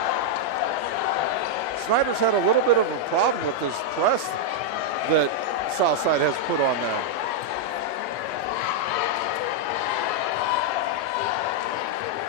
Snider's had a little bit of a problem with this press that Southside has put on them.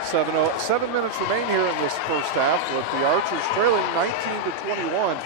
Seven minutes remain here in this first half with the Archers trailing 19-21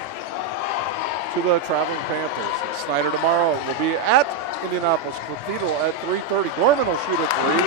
to the traveling Panthers. And Snider tomorrow will be at Indianapolis Cathedral at 3:30. Gorman will shoot a three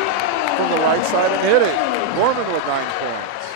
from the right side and hit it. Gorman with 9 points.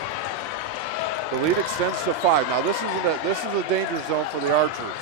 The lead extends to 5. Now this is a danger zone for the Archers.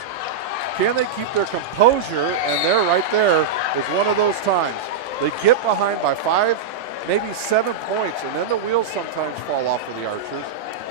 Can they keep their composure? And there, right there, is one of those times. They get behind by 5, maybe 7 points, and then the wheels sometimes fall off for the Archers.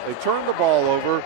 They turn the ball over,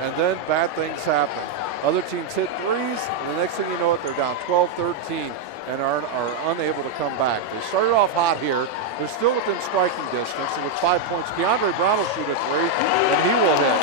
and then bad things happen. Other teams hit threes, and the next thing you know it, they're down 12-13 and are unable to come back. They started off hot here. They're still within striking distance, and with 5 points, Keandre Brown will shoot a three, and he will hit.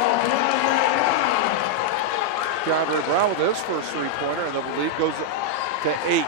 Keandre Brown with his first three-pointer, and the lead goes to 8.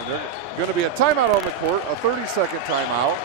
And they're going to be a timeout on the court, a 30-second timeout.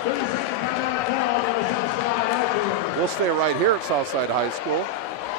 We'll stay right here at Southside High School.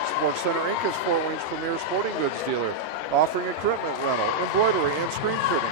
Sports Center Inc. is Fort Wayne's premier sporting goods dealer, offering equipment rental, embroidery, and screen printing.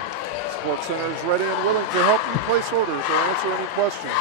Sports Center is ready and willing to help you place orders or answer any questions.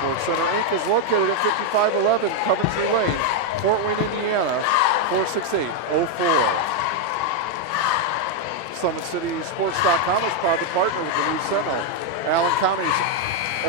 Sports Center Inc. is located at 5511 Coventry Lane, Fort Wayne, Indiana, 46804. SummitCitySports.com is proud to partner with the News Sentinel, Allen County's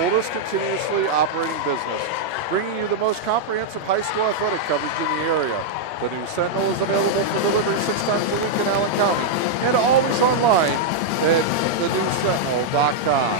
oldest continuously operating business, bringing you the most comprehensive high school athletic coverage in the area. The News Sentinel is available for delivery 6 times a week in Allen County and always online at thenewssentinel.com.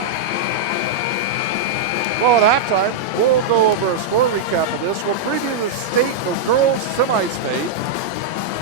Well, at halftime, we'll go over a score recap of this. We'll preview the girls semi-state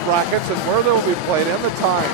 brackets and where they'll be played and the time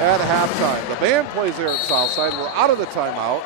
at halftime. The band plays there at Southside. We're out of the timeout.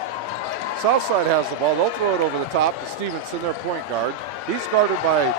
Southside has the ball. They'll throw it over the top to Stevenson, their point guard. He's guarded by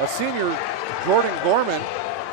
a senior, Jordan Gorman,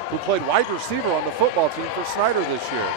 who played wide receiver on the football team for Snider this year.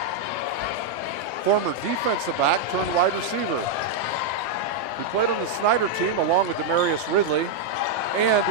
Former defensive back turned wide receiver. He played on the Snider team along with Demarius Ridley and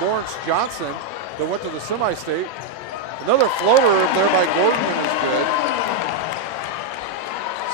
Lawrence Johnson that went to the semi-state. Another floater there by Gordon is good.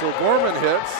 So Gorman hits.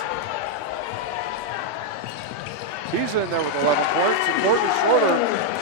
He's in there with 11 points, and Gordon Shorter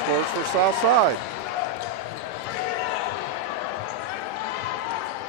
scores for Southside.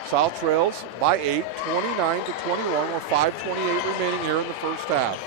South trails by 8, 29-21, with 5:28 remaining here in the first half.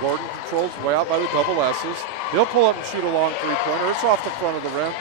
Gordon controls way out by the double S's. He'll pull up and shoot a long three-pointer. It's off the front of the rim.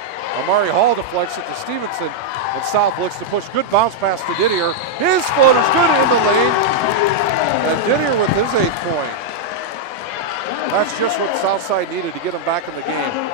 Amari Hall deflects it to Stevenson, and South looks to push. Good bounce pass to Didier. His floater's good in the lane, and Didier with his 8th point. That's just what Southside needed to get him back in the game.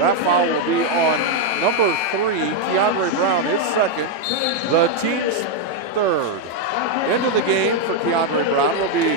That foul will be on number 3, Keandre Brown, his second, the team's 3rd. Into the game for Keandre Brown will be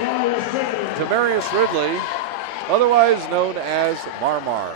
Demarius Ridley, otherwise known as Marmar.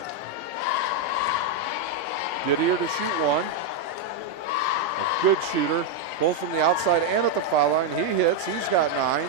Didier to shoot one. A good shooter, both from the outside and at the foul line. He hits, he's got 9,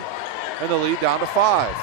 and the lead down to 5.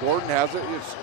Gordon has it. It's,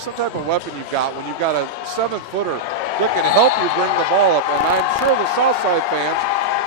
some type of weapon you've got when you've got a 7-footer that can help you bring the ball up. And I'm sure the Southside fans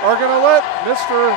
are going to let Mr.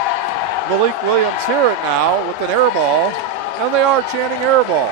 Malik Williams hear it now with an air ball, and they are chanting air ball.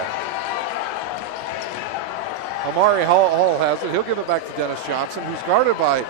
Amari Hall has it. He'll give it back to Dennis Johnson, who's guarded by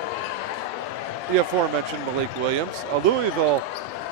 the aforementioned Malik Williams, a Louisville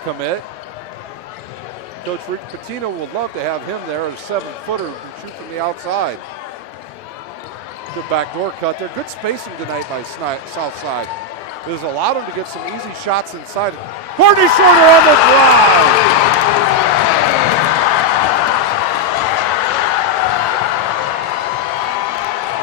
commit. Coach Rick Pitino would love to have him there, a 7-footer who can shoot from the outside. Good backdoor cut there. Good spacing tonight by Southside. It has allowed him to get some easy shots inside. Courtney Shorter on the drive.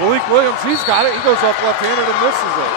Malik Williams, he's got it. He goes up left-handed and misses it.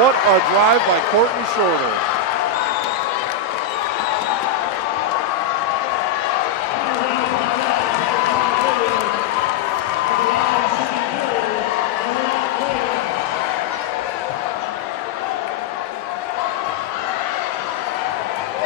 What a drive by Courtney Shorter.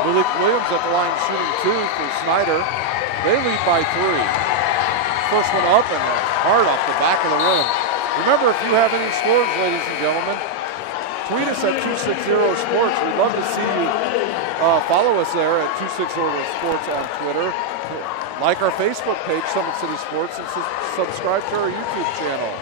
Malik Williams at the line shooting 2 for Snider. They lead by 3. First one up and hard off the back of the rim. Remember, if you have any scores, ladies and gentlemen, tweet us at 260sports. We'd love to see you. Follow us there at 260sports on Twitter. Like our Facebook page, Summit City Sports, and subscribe to our YouTube channel.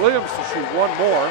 Williams to shoot one more.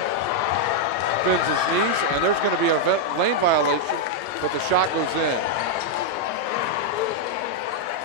Bends his knees, and there's going to be a lane violation, but the shot goes in.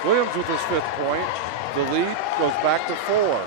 Williams with his 5th point. The lead goes back to 4.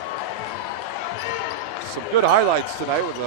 Some good highlights tonight with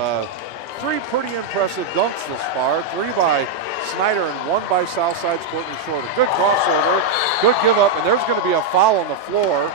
3 pretty impressive dunks this far. 3 by Snider and 1 by Southside's Courtney Shorter. Good crossover, good give up, and there's going to be a foul on the floor.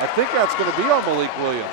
I think that's going to be on Malik Williams.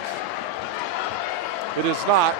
It is not.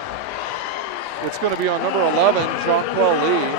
It's going to be on number 11, Jonquel Lee.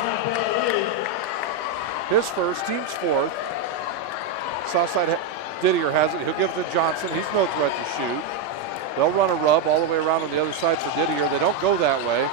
His first, team's 4th. Southside Didier has it. He'll give it to Johnson. He's no threat to shoot. They'll run a rub all the way around on the other side for Didier. They don't go that way.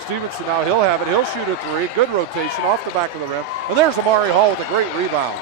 Stevenson now, he'll have it. He'll shoot a 3. Good rotation off the back of the rim. And there's Amari Hall with a great rebound.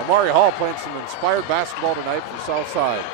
Amari Hall playing some inspired basketball tonight for Southside.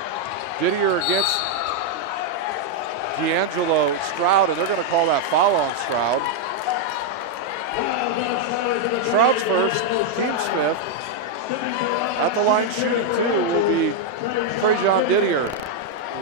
Didier against D'Angelo Stroud, and they're going to call that foul on Stroud. Stroud's first, team's 5th. At the line shooting 2 will be Trajan Didier.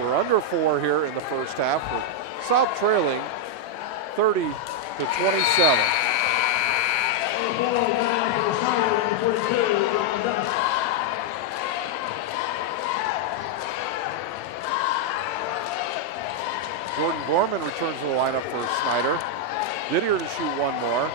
We're under 4 here in the first half. We're South trailing 30 to 27. Jordan Gorman returns to the lineup for Snider. Didier to shoot 1 more.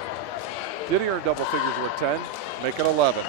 Didier in double figures with 10, make it 11.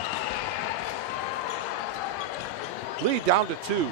Lee down to 2.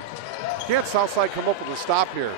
Can't Southside come up with a stop here?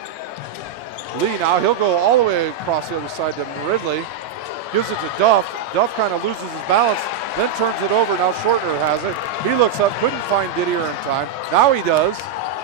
Lee now, he'll go all the way across the other side to Ridley. Gives it to Duff. Duff kind of loses his balance, then turns it over. Now Shorter has it. He looks up, couldn't find Didier in time. Now he does.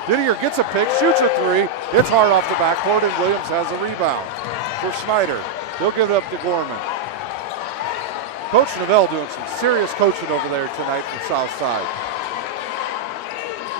Didier gets a pick, shoots a 3. It's hard off the backboard, and Williams has a rebound for Snider. He'll give it up to Gorman. Coach Novell doing some serious coaching over there tonight from Southside.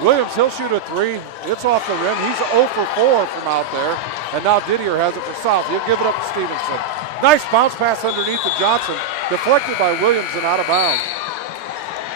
Williams, he'll shoot a 3. It's off the rim. He's 0 for 4 from out there. And now Didier has it for South. He'll give it up to Stevenson. Nice bounce pass underneath to Johnson. Deflected by Williams and out of bounds.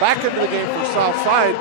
Back into the game for Southside.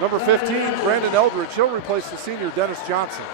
Number 15, Brandon Eldridge. He'll replace the senior, Dennis Johnson.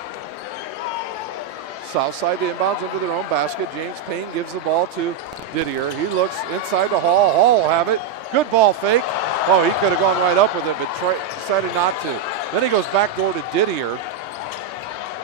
Southside to inbounds into their own basket. James Payne gives the ball to Didier. He looks inside to Hall. Hall will have it. Good ball fake. Oh, he could have gone right up with it, but decided not to. Then he goes back door to Didier.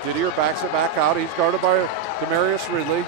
Didier backs it back out. He's guarded by Demarius Ridley.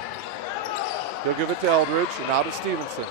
He'll give it to Eldridge, and now to Stevenson.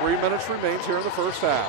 3 minutes remains here in the first half.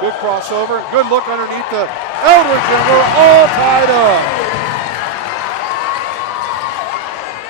Good crossover, good look underneath the Eldridge, and we're all tied up.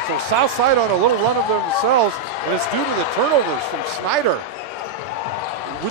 So Southside on a little run of themselves, and it's due to the turnovers from Snider.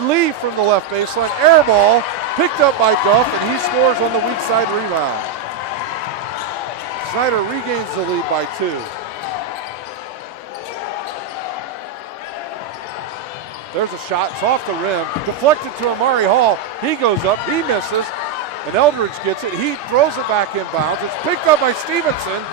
Lee from the left baseline, air ball, picked up by Duff, and he scores on the weak side rebound. Snider regains the lead by 2. There's a shot, it's off the rim, deflected to Amari Hall. He goes up, he misses, and Eldridge gets it. He throws it back inbounds. It's picked up by Stevenson,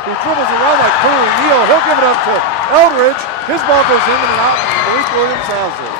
who dribbles around like Cooley Neal. He'll give it up to Eldridge. His ball goes in and out, and Malik Williams has it.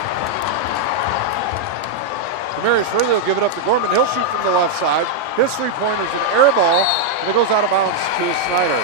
Demarius Ridley will give it up to Gorman. He'll shoot from the left side. His three-pointer is an air ball, and it goes out of bounds to Snider.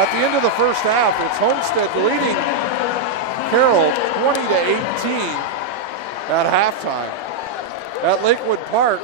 At the end of the first half, it's Homestead leading Carroll 20 to 18 at halftime. At Lakewood Park,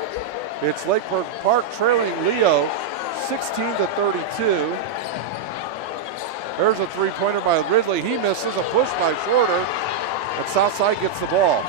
it's Lakewood Park trailing Leo 16 to 32. There's a three-pointer by Ridley. He misses a push by Shorter, and Southside gets the ball.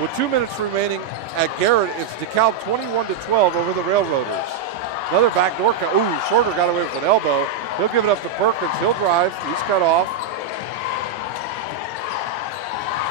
With 2 minutes remaining at Garrett, it's DeKalb 21 to 12 over the Railroaders. Another backdoor cut. Ooh, Shorter got away with an elbow. He'll give it up to Perkins. He'll drive. He's cut off.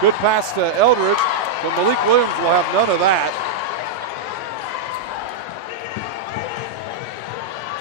Good pass to Eldridge, but Malik Williams will have none of that.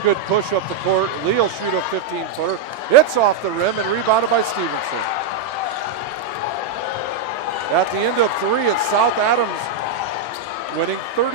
Good push up the court. Lee will shoot a 15-footer. It's off the rim and rebounded by Stevenson. At the end of 3, it's South Adams winning 38-32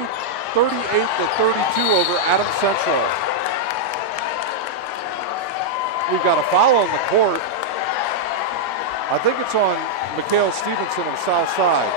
over Adams Central. We've got a foul on the court. I think it's on Mikhail Stevenson of Southside.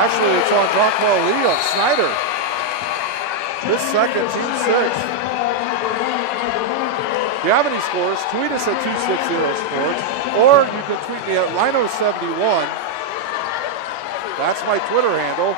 Actually, it's on Jonquel Lee of Snider. His second, team 6. If you have any scores, tweet us at 260sports, or you can tweet me at Rhino71. That's my Twitter handle.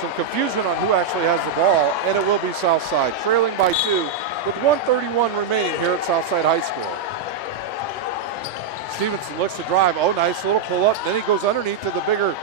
Some confusion on who actually has the ball, and it will be Southside, trailing by 2 with 1:31 remaining here at Southside High School. Stevenson looks to drive. Oh, nice little pull-up. Then he goes underneath to the bigger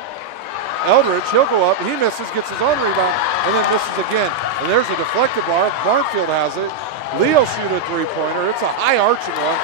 Eldridge. He'll go up. He misses, gets his own rebound, and then misses again. And there's a deflected ball. Barnfield has it. Leo shoot a three-pointer. It's a high arching one.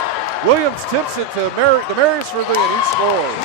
Williams tips it to Demarius Ridley, and he scores.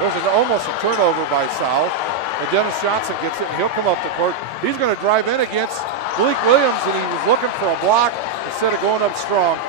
There's almost a turnover by South. And Dennis Johnson gets it, and he'll come up the court. He's going to drive in against Malik Williams, and he was looking for a block instead of going up strong.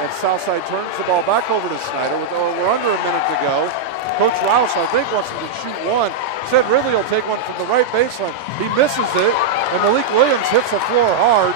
And Southside turns the ball back over to Snider. We're under a minute to go. Coach Roush, I think, wants him to shoot one. Said Ridley will take one from the right baseline. He misses it, and Malik Williams hits the floor hard.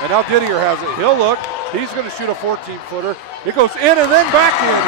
And now Didier has it. He'll look. He's going to shoot a 14-footer. It goes in and then back in.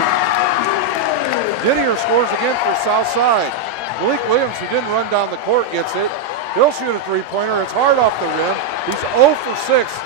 Didier scores again for Southside. Malik Williams, who didn't run down the court, gets it. He'll shoot a three-pointer. It's hard off the rim. He's 0 for 6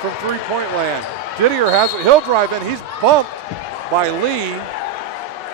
from three-point land. Didier has it. He'll drive in. He's bumped by Lee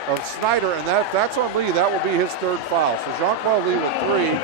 of Snider, and that's on Lee. That will be his third foul. So Jean-Paul Lee with 3.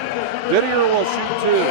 Didier will shoot 2.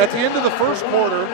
At the end of the first quarter,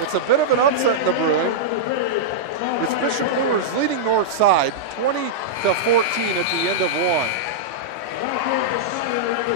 it's a bit of an upset in the brewing. It's Bishop Brewers leading North Side 20-14 at the end of 1.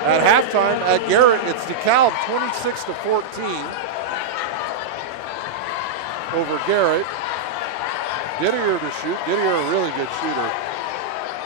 At halftime at Garrett, it's DeKalb 26-14 over Garrett. Didier to shoot. Didier, a really good shooter.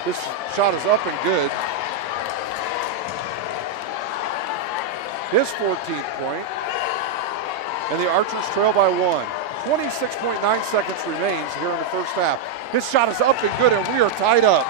This shot is up and good. His 14th point. And the Archers trail by 1. 26.9 seconds remains here in the first half. His shot is up and good, and we are tied up.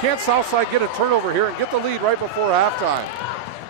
Can Southside get a turnover here and get the lead right before halftime?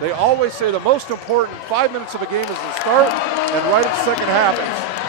They always say the most important 5 minutes of a game is the start, and right in the second half,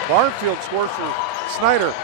Barnfield scores for Snider.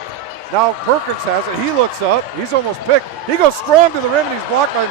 Now Perkins has it. He looks up. He's almost picked. He goes strong to the rim, and he's blocked by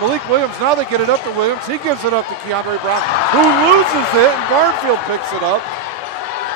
Malik Williams. Now they get it up to Williams. He gives it up to Keandre Brown, who loses it, and Barnfield picks it up.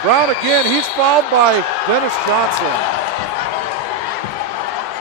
Brown again. He's fouled by Dennis Johnson.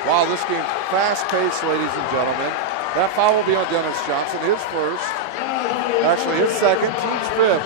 Wow, this game fast-paced, ladies and gentlemen. That foul will be on Dennis Johnson, his first. Actually, his second, team's 5th.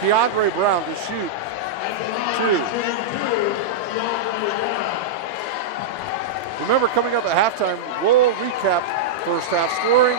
Keandre Brown to shoot 2. Remember, coming up at halftime, we'll recap first half scoring,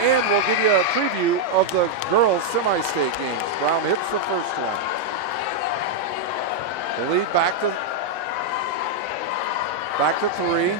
and we'll give you a preview of the girls' semi-state games. Brown hits the first one. The lead back to 3.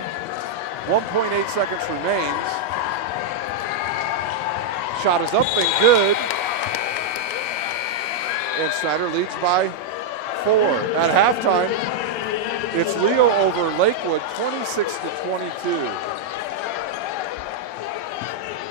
1.8 seconds remains. Shot is up and good. And Snider leads by 4. At halftime, it's Leo over Lakewood, 26-22.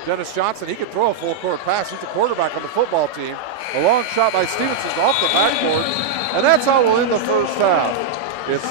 Dennis Johnson, he can throw a full court pass. He's the quarterback on the football team. A long shot by Stevenson's off the backboard. And that's how we'll end the first half. It's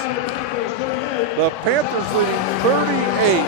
the Panthers leading 38-34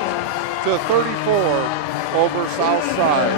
over Southside.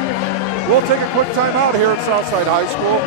We'll take a quick timeout here at Southside High School.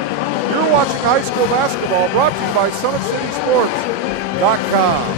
You're watching high school basketball brought to you by SummitCitySports.com.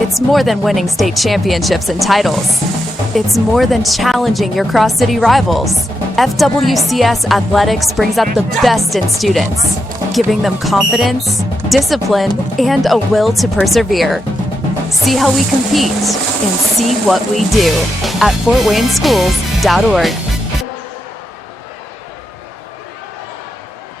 It's more than winning state championships and titles. It's more than challenging your cross-city rivals. FWCS Athletics brings out the best in students, giving them confidence, discipline, and a will to persevere. See how we compete and see what we do at FortWayneSchools.org.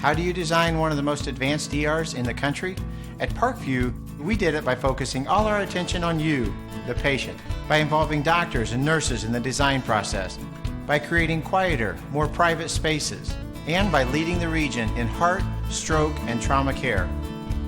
How do you design one of the most advanced ERs in the country? At Parkview, we did it by focusing all our attention on you, the patient, by involving doctors and nurses in the design process, by creating quieter, more private spaces, and by leading the region in heart, stroke, and trauma care.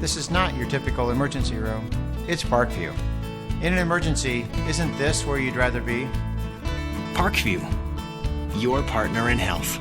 This is not your typical emergency room. It's Parkview. In an emergency, isn't this where you'd rather be? Parkview, your partner in health.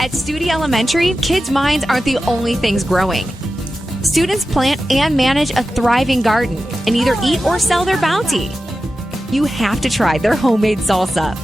At Studi Elementary, kids' minds aren't the only things growing. Students plant and manage a thriving garden and either eat or sell their bounty. You have to try their homemade salsa.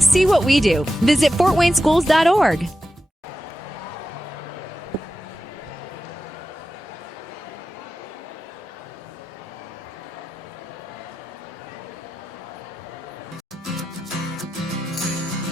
See what we do. Visit fortwayneschools.org.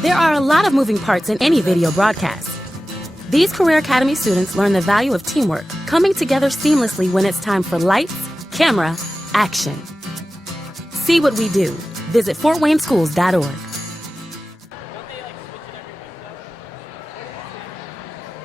There are a lot of moving parts in any video broadcast. These Career Academy students learn the value of teamwork, coming together seamlessly when it's time for lights, camera, action. See what we do. Visit fortwayneschools.org.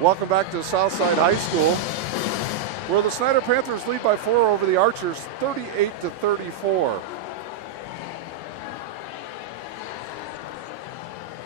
Welcome back to Southside High School, where the Snider Panthers lead by 4 over the Archers, 38-34.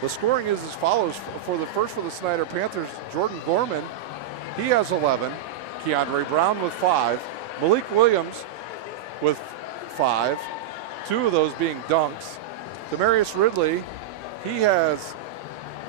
The scoring is as follows. For the Snider Panthers, Jordan Gorman, he has 11. Keandre Brown with 5. Malik Williams with 5. 2 of those being dunks. Demarius Ridley, he has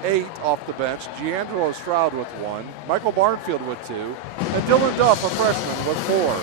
8 off the bench. Giangelo Stroud with 1. Michael Barnfield with 2. And Dylan Duff, a freshman, with 4.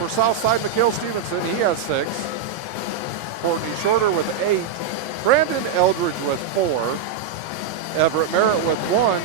For Southside, Mikhail Stevenson, he has 6. Courtney Shorter with 8. Brandon Eldridge with 4. Everett Merritt with 1.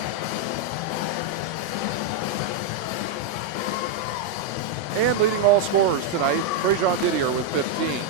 And leading all scorers tonight, Trajan Didier with 15.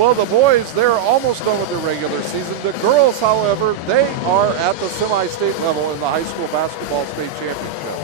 Well, the boys, they're almost done with their regular season. The girls, however, they are at the semi-state level in the high school basketball state championship.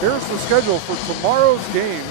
Here's the schedule for tomorrow's games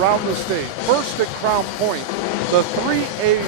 around the state. First at Crown Point, the 3A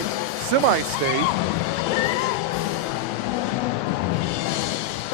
semi-state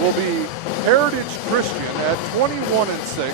will be Heritage Christian at 21-6.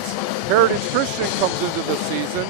Heritage Christian comes into the season,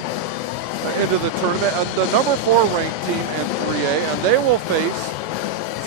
into the tournament at the number 4 ranked team in 3A, and they will face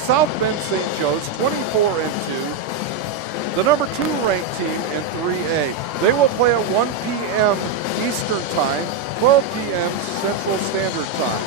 South Bend St. Joe's, 24-2, the number 2 ranked team in 3A. They will play at 1 p.m. Eastern Time, 12 p.m. Central Standard Time.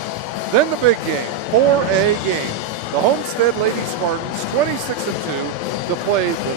Then the big game, 4A game. The Homestead Lady Spartans, 26-2, to play the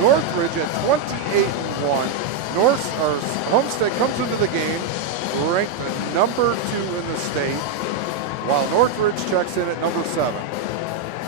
Northridge at 28-1. Homestead comes into the game ranked number 2 in the state, while Northridge checks in at number 7.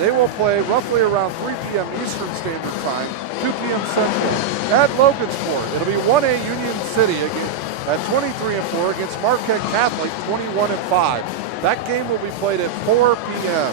They will play roughly around 3 p.m. Eastern Standard Time, 2 p.m. Central, at Logansport. It'll be 1A Union City again at 23-4 against Marquette Catholic, 21-5. That game will be played at 4 p.m.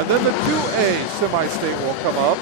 And then the 2A semi-state will come up.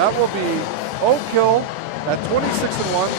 That will be Oak Hill at 26-1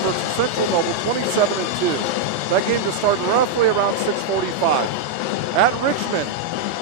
versus Central Noble, 27-2. That game to start roughly around 6:45. At Richmond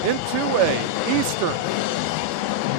in 2A Eastern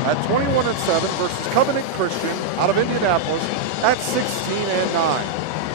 at 21-7 versus Covenant Christian out of Indianapolis at 16-9.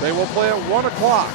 They will play at 1 o'clock.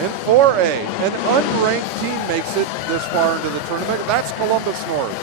In 4A, an unranked team makes it this far into the tournament. That's Columbus North,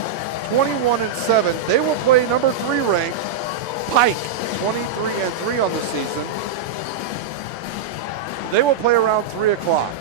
21-7. They will play number 3 ranked Pike, 23-3 on the season. They will play around 3 o'clock.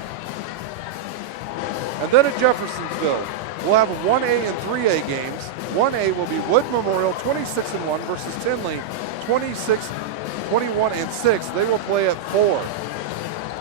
And then at Jeffersonville, we'll have 1A and 3A games. 1A will be Wood Memorial, 26-1 versus Tinley, 21-6. They will play at 4.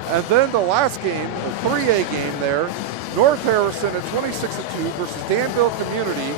And then the last game, the 3A game there, North Harrison at 26-2 versus Danville Community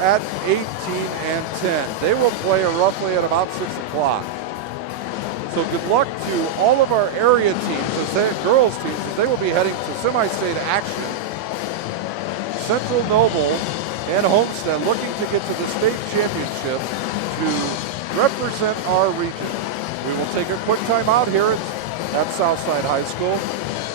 at 18-10. They will play roughly at about 6 o'clock. So good luck to all of our area teams, girls teams, as they will be heading to semi-state action. Central Noble and Homestead looking to get to the state championship to represent our region. We will take a quick time out here at Southside High School.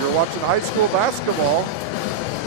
You're watching high school basketball,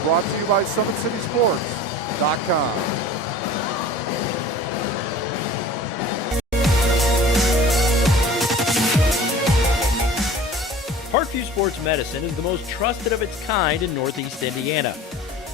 brought to you by SummitCitySports.com. Parkview Sports Medicine is the most trusted of its kind in Northeast Indiana.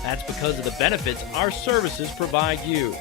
That's because of the benefits our services provide you.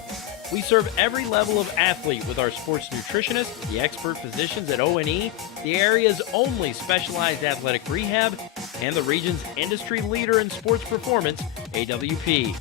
We serve every level of athlete with our sports nutritionists, the expert physicians at O&E, the area's only specialized athletic rehab, and the region's industry leader in sports performance, AWP.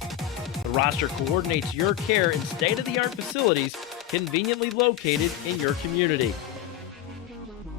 The roster coordinates your care in state-of-the-art facilities conveniently located in your community.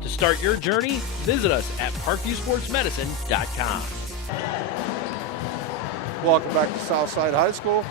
To start your journey, visit us at parkviewsportsmedicine.com. Welcome back to Southside High School,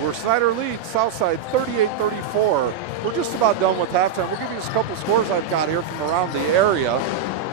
where Snider leads Southside 38-34. We're just about done with halftime. We'll give you a couple scores I've got here from around the area.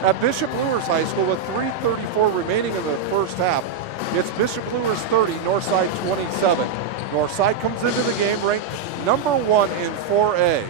At Bishop Luers High School, with 3:34 remaining in the first half, it's Bishop Luers 30, Northside 27. Northside comes into the game ranked number 1 in 4A.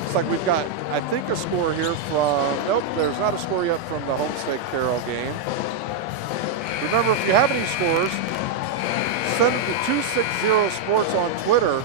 Looks like we've got, I think, a score here from, nope, there's not a score yet from the Homestead Carroll game. Remember, if you have any scores, send them to 260sports on Twitter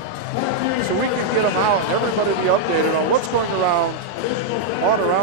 so we can get them out and everybody be updated on what's going around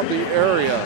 the area.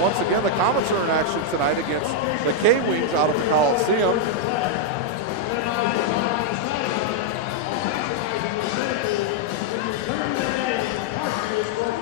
Once again, the Comets are in action tonight against the K-Wings out of the Coliseum.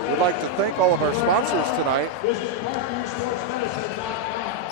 We'd like to thank all of our sponsors tonight.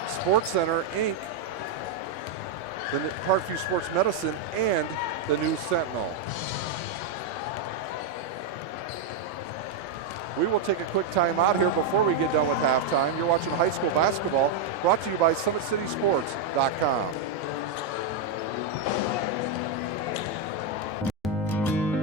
Sports Center, Inc., the Parkview Sports Medicine, and the News Sentinel. We will take a quick time out here before we get done with halftime. You're watching high school basketball, brought to you by SummitCitySports.com.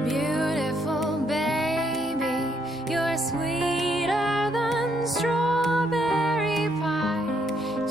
Beautiful baby, you're sweeter than strawberry pie.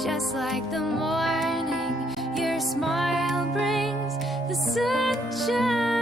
Just like the morning, your smile brings the sunshine.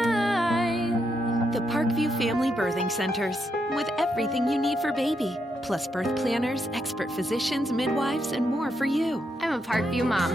The Parkview Family Birthing Centers, with everything you need for baby, plus birth planners, expert physicians, midwives, and more for you. I'm a Parkview mom.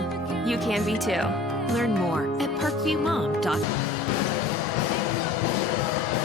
You can be too. Learn more at parkviewmom.com.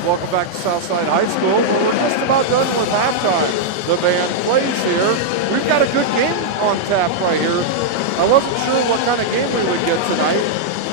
Welcome back to Southside High School, where we're just about done with halftime. The band plays here. We've got a good game on tap right here. I wasn't sure what kind of game we would get tonight,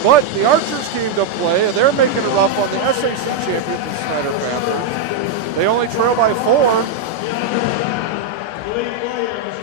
but the Archers came to play, and they're making it rough on the SAC champions, the Snider Panthers. They only trail by 4,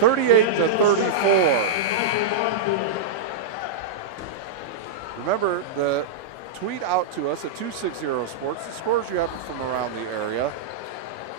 38-34. Remember, the tweet out to us at 260sports, the scores you have from around the area.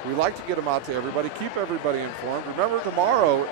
We like to get them out to everybody, keep everybody informed. Remember, tomorrow,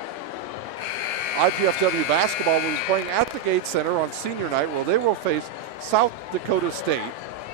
IPFW basketball will be playing at the Gates Center on senior night, where they will face South Dakota State.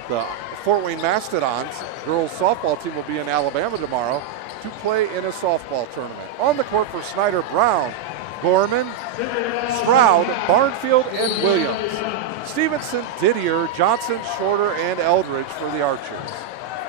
The Fort Wayne Mastodons girls softball team will be in Alabama tomorrow to play in a softball tournament. On the court for Snider, Brown, Gorman, Stroud, Barnfield, and Williams. Stevenson, Didier, Johnson, Shorter, and Eldridge for the Archers.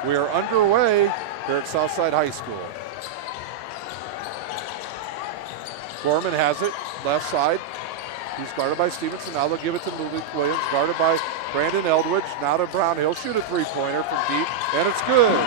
We are underway here at Southside High School. Gorman has it, left side. He's guarded by Stevenson. Now they'll give it to Malik Williams, guarded by Brandon Eldridge. Now to Brown. He'll shoot a three-pointer from deep, and it's good.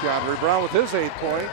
DeAndre Brown with his 8-point.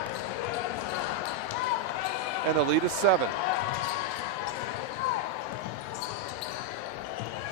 And the lead is 7.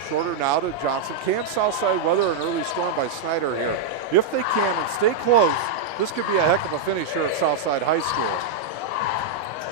Shorter now to Johnson. Can Southside weather an early storm by Snider here? If they can and stay close, this could be a heck of a finish here at Southside High School.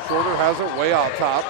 Shorter has it way out top.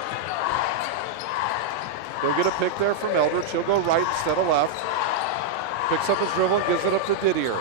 They'll get a pick there from Eldridge. He'll go right instead of left. Picks up his dribble and gives it up to Didier.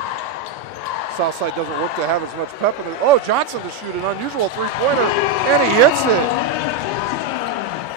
Southside doesn't look to have as much pep in it. Oh, Johnson to shoot an unusual three-pointer, and he hits it.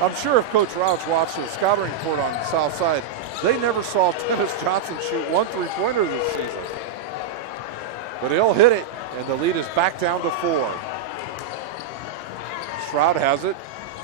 I'm sure if Coach Rauch watched the scouting report on Southside, they never saw Dennis Johnson shoot one three-pointer this season. But he'll hit it, and the lead is back down to 4. Stroud has it.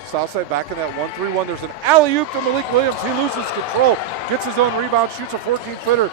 Southside back in that 1-3-1. There's an alley-oop to Malik Williams. He loses control, gets his own rebound, shoots a 14-footer,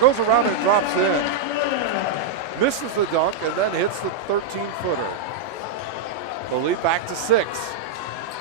goes around and drops in. misses the dunk, and then hits the 13-footer. The lead back to 6.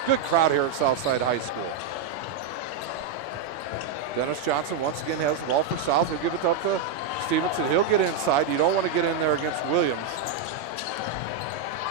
Good crowd here at Southside High School. Dennis Johnson once again has the ball for South. He'll give it up to Stevenson. He'll get inside. You don't want to get in there against Williams.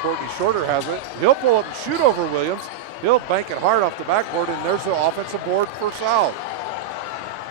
Courtney Shorter has it. He'll pull up and shoot over Williams. He'll bank it hard off the backboard, and there's the offensive board for South.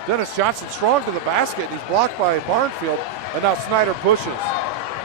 Dennis Johnson strong to the basket, and he's blocked by Barnfield, and now Snider pushes.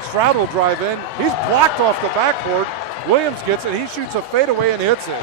Stroud will drive in. He's blocked off the backboard. Williams gets it. He shoots a fadeaway and hits it.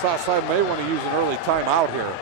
Southside may want to use an early timeout here.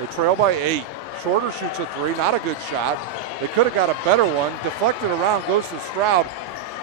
They trail by 8. Shorter shoots a 3, not a good shot. They could have got a better one. Deflected around, goes to Stroud,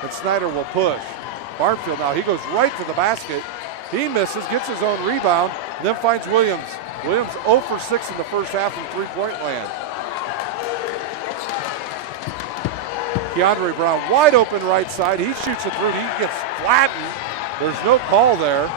and Snider will push. Barnfield now, he goes right to the basket. He misses, gets his own rebound, then finds Williams. Williams 0 for 6 in the first half from three-point land. Keandre Brown wide open right side. He shoots a 3. He gets flattened. There's no call there,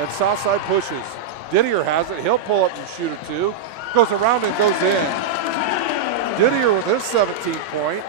and Southside pushes. Didier has it. He'll pull up and shoot a 2. Goes around and goes in. Didier with his 17th point.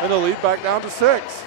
And the lead back down to 6.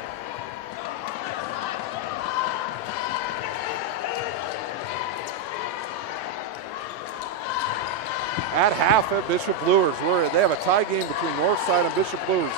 At half at Bishop Luers. They have a tie game between Northside and Bishop Luers.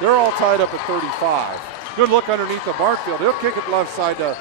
They're all tied up at 35. Good look underneath the Barnfield. He'll kick it left side to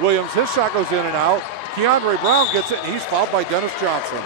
Williams. His shot goes in and out. Keandre Brown gets it, and he's fouled by Dennis Johnson.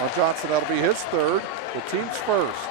On Johnson, that'll be his 3rd, the team's 1st.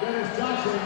Dennis Johnson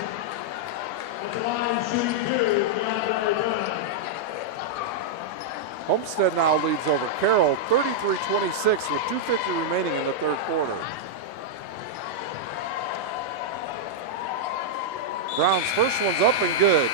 at the line shooting 2, Keandre Brown. Homestead now leads over Carroll 33-26 with 2:50 remaining in the 3rd quarter. Brown's first one's up and good.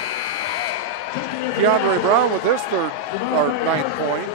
Keandre Brown with his 9th point.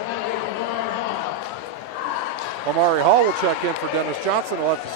Omari Hall will check in for Dennis Johnson. He'll have to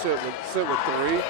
sit with 3.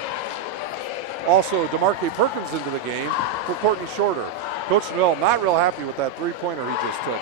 Also, DeMarque Perkins into the game for Courtney Shorter. Coach Mill not real happy with that 3-pointer he just took.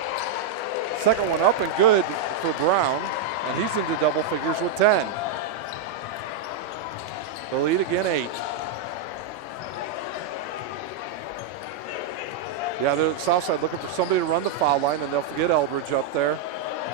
Second one up and good for Brown, and he's into double figures with 10. The lead again 8. Yeah, the Southside looking for somebody to run the foul line, and they'll get Eldridge up there.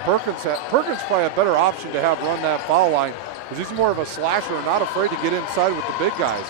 Perkins probably a better option to have run that foul line because he's more of a slasher and not afraid to get inside with the big guys.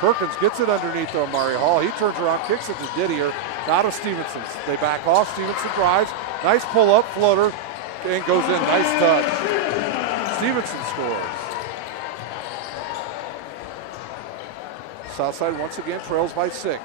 Perkins gets it underneath to Omari Hall. He turns around, kicks it to Didier. Now to Stevenson. They back off. Stevenson drives. Nice pull-up floater and goes in. Nice touch. Stevenson scores. Southside once again trails by 6.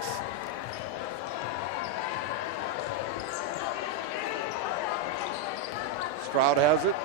Stroud has it.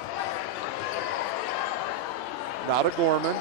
Now to Gorman.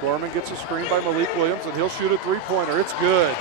Gorman gets a screen by Malik Williams, and he'll shoot a 3-pointer. It's good.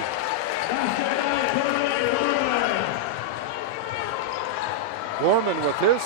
Gorman with his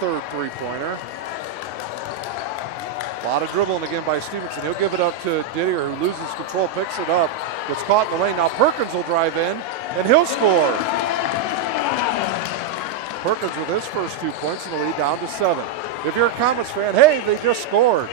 3rd 3-pointer. A lot of dribbling again by Stevenson. He'll give it up to Didier, who loses control, picks it up, gets caught in the lane. Now Perkins will drive in, and he'll score. Perkins with his first 2 points in the lead down to 7. If you're a Comets fan, hey, they just scored.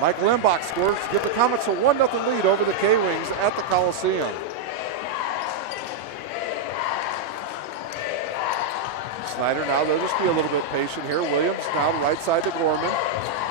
Mike Limbach scores to give the Comets a 1-0 lead over the K-Wings at the Coliseum. Snider now, they'll just be a little bit patient here. Williams now to right side to Gorman.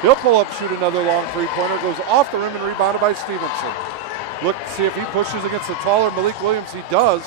He'll pull up, shoot another long 3-pointer, goes off the rim and rebounded by Stevenson. Look to see if he pushes against the taller Malik Williams. He does.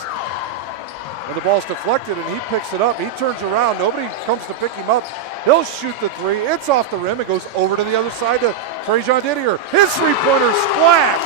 And the ball's deflected, and he picks it up. He turns around. Nobody comes to pick him up. He'll shoot the 3. It's off the rim. It goes over to the other side to Trajan Didier. His 3-pointer splash.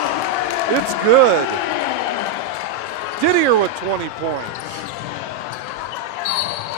It's good. Didier with 20 points.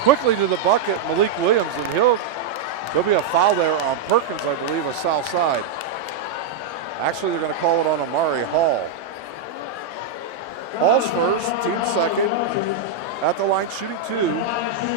Quickly to the bucket, Malik Williams, and there'll be a foul there on Perkins, I believe, a south side. Actually, they're going to call it on Omari Hall. Hall's first, team second. At the line, shooting 2.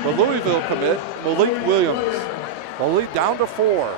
The Louisville commit, Malik Williams. The lead down to 4.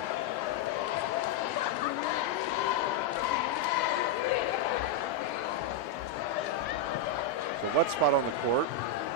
So wet spot on the court.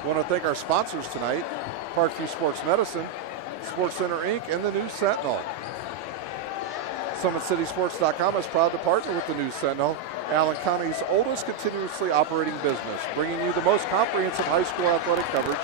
We want to thank our sponsors tonight, Parkview Sports Medicine, Sports Center Inc., and the News Sentinel. SummitCitySports.com is proud to partner with the News Sentinel, Allen County's oldest continuously operating business, bringing you the most comprehensive high school athletic coverage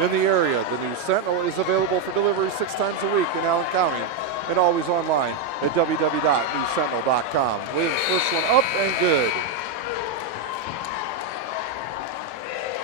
in the area. The News Sentinel is available for delivery 6 times a week in Allen County and always online at www.newssentinel.com. Williams first one up and good.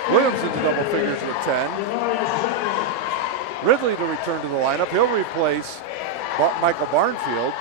Williams into double figures with 10. Ridley to return to the lineup. He'll replace Michael Barnfield.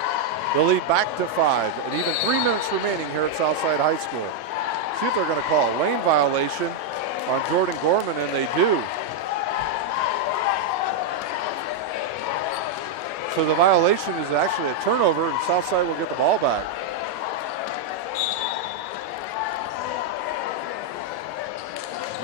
They'll lead back to 5, and even 3 minutes remaining here at Southside High School. See if they're going to call a lane violation on Jordan Gorman, and they do. So the violation is actually a turnover, and Southside will get the ball back.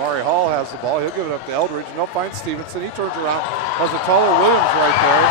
Mari Hall has the ball. He'll give it up to Eldridge, and they'll find Stevenson. He turns around, has a taller Williams right there.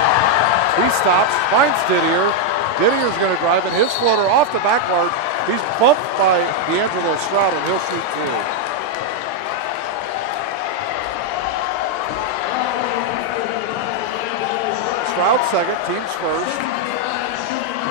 He stops, finds Didier. Didier's going to drive it. His floater off the backboard. He's bumped by D'Angelo Stroud, and he'll shoot 2. Stroud second, team's first.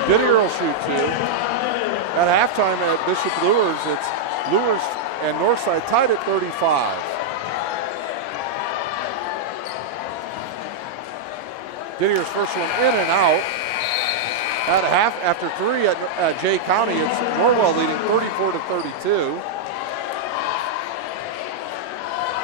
Didier will shoot 2. At halftime at Bishop Luers, it's Luers and Northside tied at 35. Didier's first one in and out. At half, after 3 at Jay County, it's Norwell leading 34-32.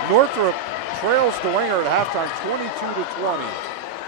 Northrop trails Dwenger at halftime 22-20.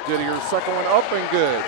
Didier's second one up and good.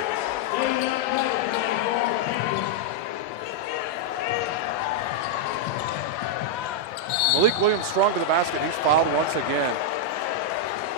Malik Williams strong to the basket. He's fouled once again.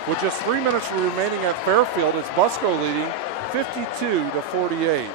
With just 3 minutes remaining at Fairfield, it's Busco leading 52-48.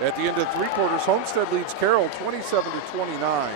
At the end of 3 quarters, Homestead leads Carroll 27-29.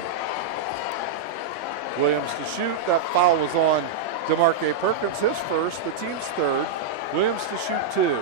Williams to shoot. That foul was on DeMarque Perkins, his first, the team's third. Williams to shoot 2.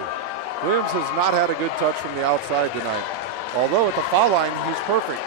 Williams has not had a good touch from the outside tonight. Although at the foul line, he's perfect.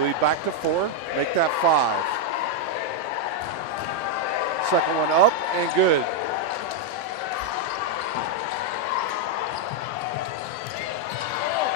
Lead back to 4, make that 5. Second one up and good.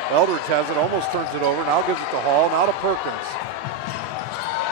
Eldridge has it, almost turns it over, now gives it to Hall, now to Perkins.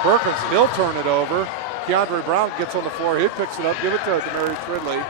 Perkins, he'll turn it over. Keandre Brown gets on the floor, he picks it up, give it to Demarius Ridley.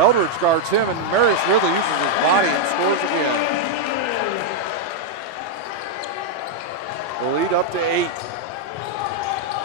Eldridge guards him, and Demarius Ridley uses his body and scores again. The lead up to 8.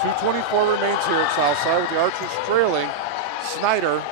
2:24 remains here at Southside with the Archers trailing. Snider,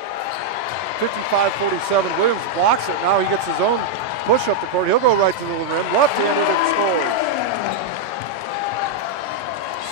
55-47. Williams blocks it. Now he gets his own push up the court. He'll go right to the rim, left-handed and scores.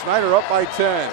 Snider up by 10.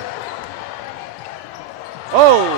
Oh,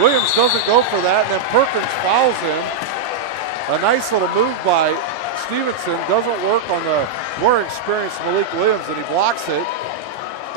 Williams doesn't go for that, and then Perkins fouls him. A nice little move by Stevenson, doesn't work on the more experienced Malik Williams, and he blocks it.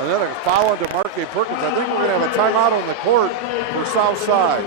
And then a foul on DeMarque Perkins. I think we're going to have a timeout on the court for Southside.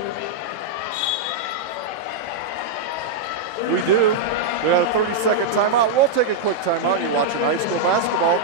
We do. We got a 30-second timeout. We'll take a quick timeout. You're watching high school basketball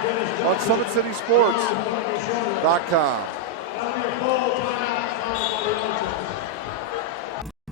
on SummitCitySports.com.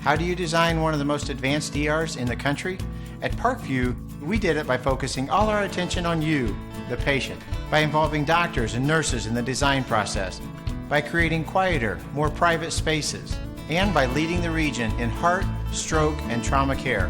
How do you design one of the most advanced ERs in the country? At Parkview, we did it by focusing all our attention on you, the patient, by involving doctors and nurses in the design process, by creating quieter, more private spaces, and by leading the region in heart, stroke, and trauma care.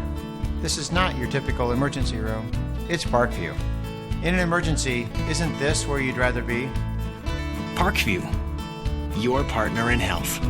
This is not your typical emergency room. It's Parkview. In an emergency, isn't this where you'd rather be? Parkview, your partner in health.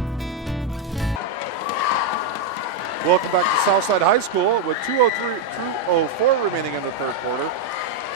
Welcome back to Southside High School with 2:04 remaining in the third quarter.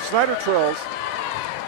Snider trails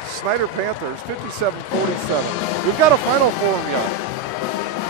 Snider Panthers 57-47. We've got a final for them yet.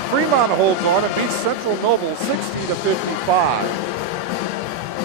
Fremont holds on and beats Central Noble 60-55.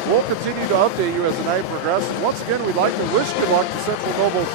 We'll continue to update you as the night progresses. Once again, we'd like to wish good luck to Central Noble's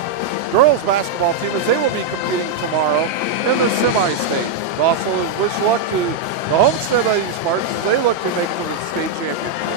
girls basketball team as they will be competing tomorrow in the semi-state. Also wish luck to the Homestead Ladies Spartans as they look to make it to the state championship.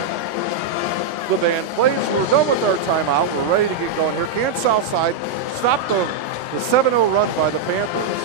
The band plays. We're done with our timeout. We're ready to get going here. Can Southside stop the The 7-0 run by the Panthers.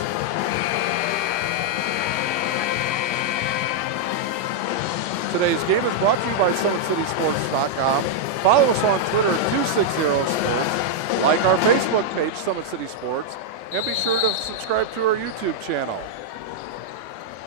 Today's game is brought to you by SummitCitySports.com. Follow us on Twitter at 260sports. Like our Facebook page, Summit City Sports. And be sure to subscribe to our YouTube channel.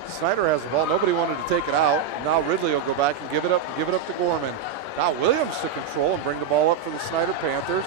Snider has the ball. Nobody wanted to take it out. Now Ridley will go back and give it up to Gorman. Now Williams to control and bring the ball up for the Snider Panthers,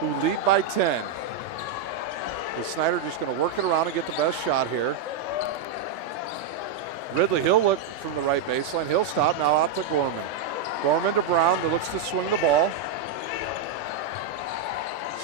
who lead by 10. Is Snider just going to work it around and get the best shot here? Ridley, he'll look from the right baseline. He'll stop now out to Gorman. Gorman to Brown, who looks to swing the ball.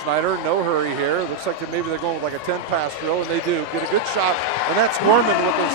Snider, no hurry here. Looks like maybe they're going with like a 10-pass drill, and they do. Get a good shot, and that's Gorman with his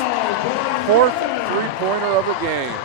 4th three-pointer of the game.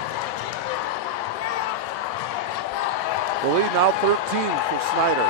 The lead now 13 for Snider.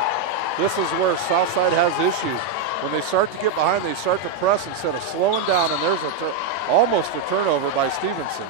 This is where Southside has issues. When they start to get behind, they start to press instead of slowing down, and there's almost a turnover by Stevenson.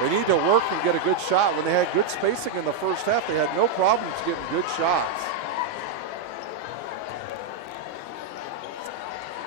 They need to work and get a good shot. When they had good spacing in the first half, they had no problems getting good shots.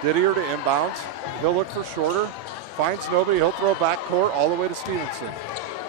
Didier to inbounds. He'll look for Shorter. Finds nobody. He'll throw backcourt all the way to Stevenson.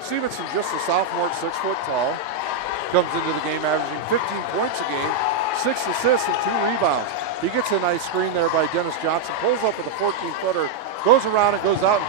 Stevenson, just a sophomore, 6 foot tall. Comes into the game averaging 15 points a game, 6 assists and 2 rebounds. He gets a nice screen there by Dennis Johnson. Pulls up with a 14-footer. Goes around and goes out.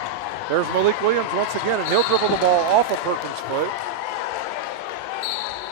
There's Malik Williams once again, and he'll dribble the ball off of Perkins' foot.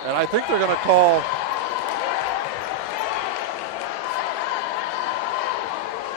And I think they're going to call.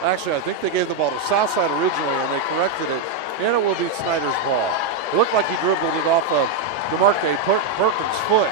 Actually, I think they gave the ball to Southside originally, and they corrected it, and it will be Snider's ball. It looked like he dribbled it off of DeMarque Perkins' foot.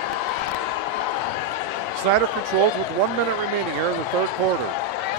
Snider controls with 1 minute remaining here in the third quarter.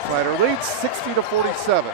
Snider leads 60-47.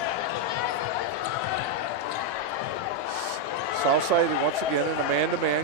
Southside once again in a man-to-man.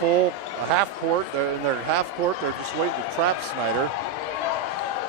Full half court. In their half court, they're just waiting to trap Snider.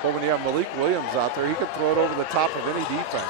But when you have Malik Williams out there, he can throw it over the top of any defense.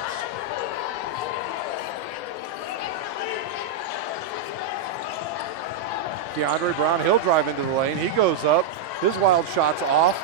DeAndre Brown, he'll drive into the lane. He goes up. His wild shot's off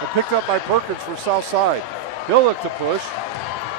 and picked up by Perkins for Southside. He'll look to push.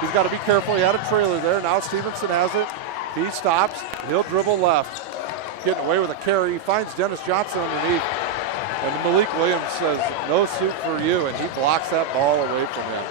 He's got to be careful. He had a trailer there. Now Stevenson has it. He stops. He'll dribble left. Getting away with a carry. He finds Dennis Johnson underneath. And Malik Williams says, no suit for you. And he blocks that ball away from him.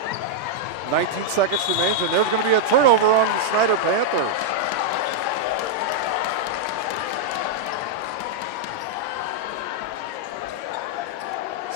19 seconds remains, and there's going to be a turnover on the Snider Panthers.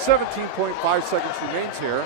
.5 seconds remains here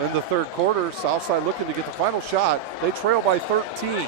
in the third quarter. Southside looking to get the final shot. They trail by 13.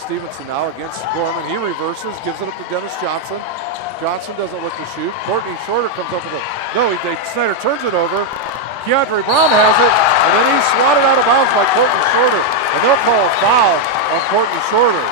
Stevenson now against Gorman. He reverses, gives it up to Dennis Johnson. Johnson doesn't look to shoot. Courtney Shorter comes up with Snider turns it over. DeAndre Brown has it, and then he's swatted out of bounds by Courtney Shorter. And they'll call a foul on Courtney Shorter.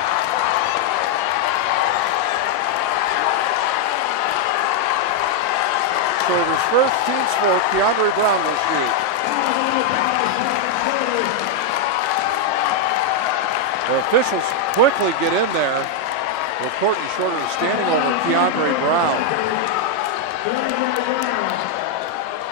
So his first team's foul, DeAndre Brown will shoot. The officials quickly get in there with Courtney Shorter standing over DeAndre Brown.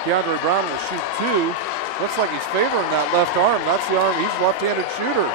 DeAndre Brown will shoot 2. Looks like he's favoring that left arm. That's the arm. He's a left-handed shooter.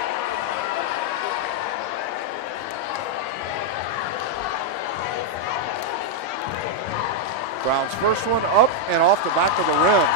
Brown's first one up and off the back of the rim.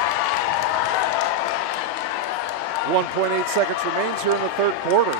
1.8 seconds remains here in the third quarter.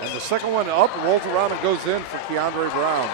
And the second one up, rolls around and goes in for DeAndre Brown.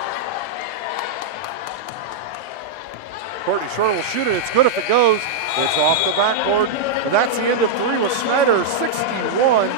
Courtney Shorter will shoot it. It's good if it goes. It's off the backboard. And that's the end of 3 with Snider 61,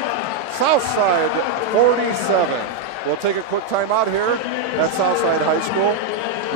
Southside 47. We'll take a quick timeout here at Southside High School.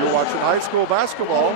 You're watching high school basketball,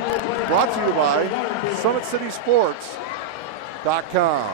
brought to you by SummitCitySports.com.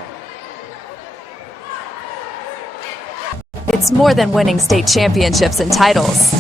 It's more than winning state championships and titles.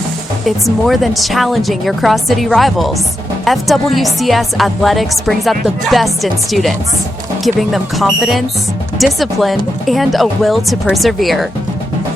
It's more than challenging your cross-city rivals. FWCS Athletics brings out the best in students, giving them confidence, discipline, and a will to persevere.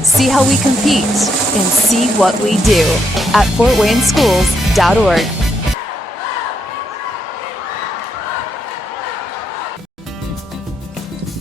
See how we compete and see what we do at FortWayneSchools.org.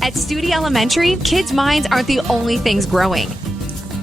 At Studi Elementary, kids' minds aren't the only things growing.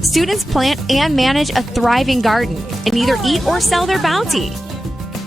Students plant and manage a thriving garden and either eat or sell their bounty.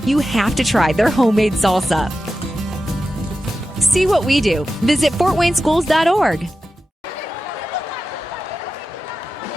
You have to try their homemade salsa. See what we do. Visit FortWayneSchools.org.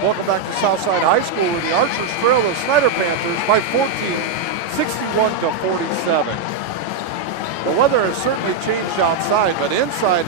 Welcome back to Southside High School, where the Archers trail the Snider Panthers by 14, 61-47. The weather has certainly changed outside, but inside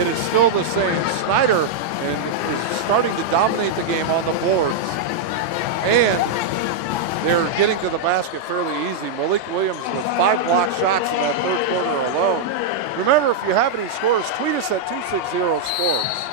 it is still the same. Snider is starting to dominate the game on the boards, and they're getting to the basket fairly easy. Malik Williams with 5 block shots in that third quarter alone. Remember, if you have any scores, tweet us at 260sports.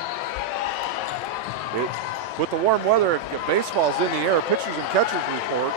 With the warm weather, baseball's in the air. Pitchers and catchers report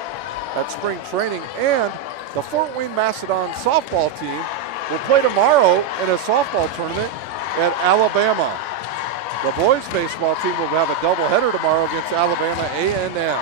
at spring training, and the Fort Wayne Macedon softball team will play tomorrow in a softball tournament at Alabama. The boys baseball team will have a doubleheader tomorrow against Alabama A&M.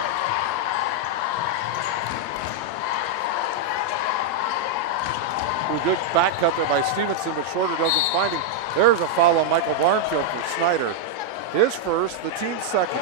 A good back cut there by Stevenson, but Shorter doesn't find him. There's a foul on Michael Barnfield for Snider. His first, the team's second.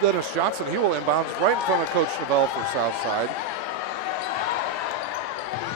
Dennis Johnson, he will inbounds right in front of Coach Novell for Southside.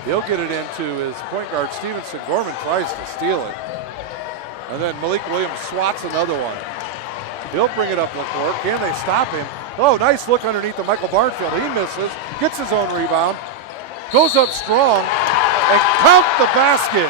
He'll get it into his point guard, Stevenson. Gorman tries to steal it. And then Malik Williams swats another one. He'll bring it up the court. Can they stop him? Oh, nice look underneath the Michael Barnfield. He misses, gets his own rebound, goes up strong, and count the basket.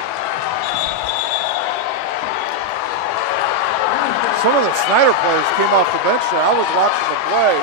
Some of the Snider players came off the bench there. I was watching the play.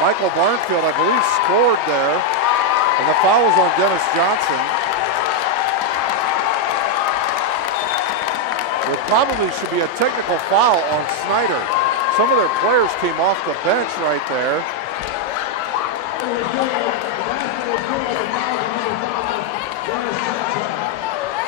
Michael Barnfield, I believe, scored there. And the foul was on Dennis Johnson. There probably should be a technical foul on Snider. Some of their players came off the bench right there.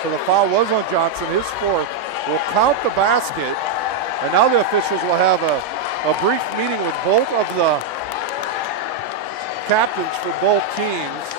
So the foul was on Johnson, his fourth. Will count the basket, and now the officials will have a brief meeting with both of the captains for both teams.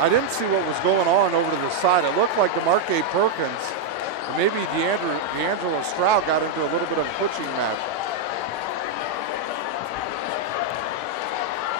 I didn't see what was going on over to the side. It looked like DeMarque Perkins and maybe D'Angelo Stroud got into a little bit of a pushing match.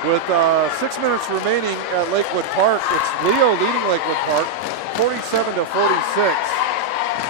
With 6 minutes remaining at Lakewood Park, it's Leo leading Lakewood Park, 47-46.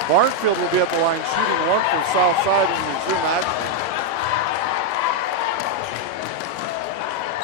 Barnfield will be at the line shooting one for Southside and resume action.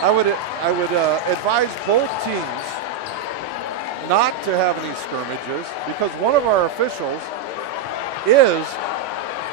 I would advise both teams not to have any scrimmages because one of our officials is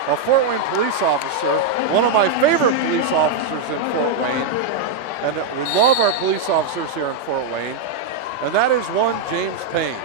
a Fort Wayne police officer, one of my favorite police officers in Fort Wayne, and we love our police officers here in Fort Wayne, and that is one James Payne.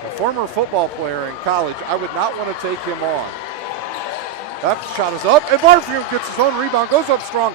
A former football player in college. I would not want to take him on. That shot is up, and Barfield gets his own rebound, goes up strong,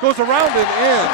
goes around and in.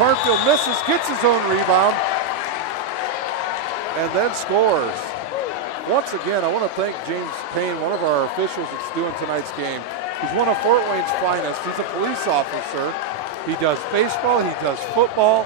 Barfield misses, gets his own rebound, and then scores. Once again, I want to thank James Payne, one of our officials that's doing tonight's game. He's one of Fort Wayne's finest. He's a police officer. He does baseball, he does football,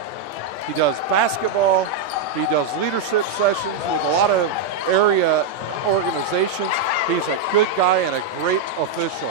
he does basketball, he does leadership sessions with a lot of area organizations. He's a good guy and a great official.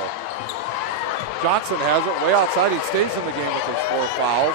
Johnson has it way outside. He stays in the game with his 4 fouls.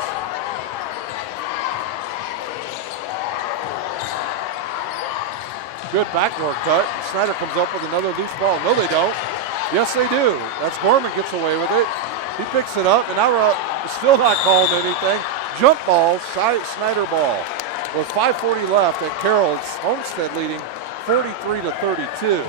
Good backdoor cut. Snider comes up with another loose ball. No, they don't. Yes, they do. That's Gorman gets away with it. He picks it up, and now we're still not calling anything. Jump ball, Snider ball. With 5:40 left at Carroll's, Homestead leading 43-32.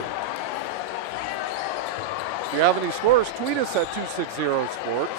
If you have any scores, tweet us at 260sports.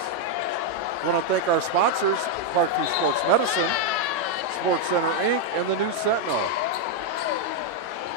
We want to thank our sponsors, Parkview Sports Medicine, Sports Center Inc., and the News Sentinel.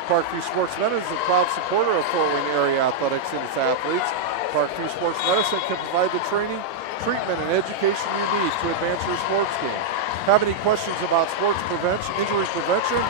Parkview Sports Medicine is a proud supporter of Fort Wayne area athletics and its athletes. Parkview Sports Medicine can provide the training, treatment, and education you need to advance your sports game. Have any questions about sports prevention, injury prevention,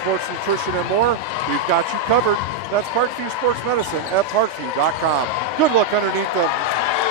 sports nutrition, and more? We've got you covered. That's Parkview Sports Medicine at parkview.com. Good look underneath the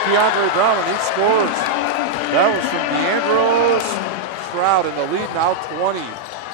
Keandre Brown, and he scores. That was from Deandro Stroud in the lead, now 20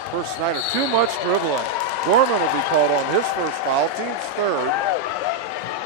for Snider. Too much dribbling. Gorman will be called on his first foul, team's third.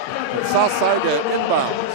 And Southside at inbounds.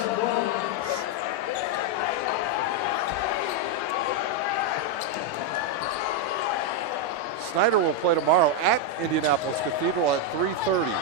Snider will play tomorrow at Indianapolis Cathedral at 3:30.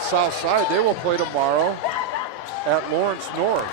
Southside, they will play tomorrow at Lawrence North.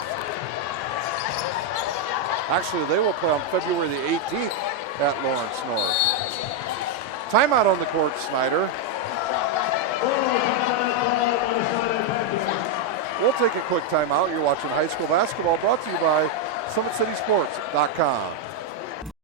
Actually, they will play on February the 18th at Lawrence North. Timeout on the court, Snider. We'll take a quick timeout. You're watching high school basketball, brought to you by SummitCitySports.com.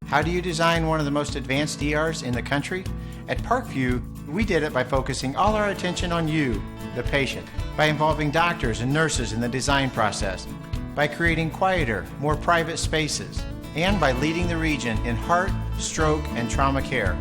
How do you design one of the most advanced DRs in the country? At Parkview, we did it by focusing all our attention on you, the patient, by involving doctors and nurses in the design process, by creating quieter, more private spaces, and by leading the region in heart, stroke, and trauma care.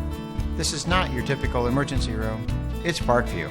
This is not your typical emergency room. It's Parkview.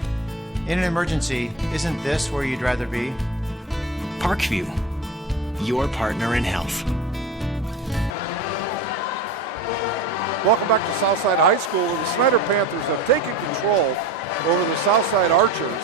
In an emergency, isn't this where you'd rather be? Parkview, your partner in health. Welcome back to Southside High School, where the Snider Panthers have taken control over the Southside Archers.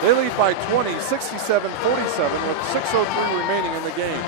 They lead by 20, 67-47, with 6:03 remaining in the game.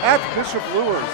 At Bishop Lewis,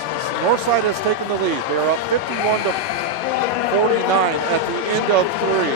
Northside has taken the lead. They are up 51-49 at the end of 3.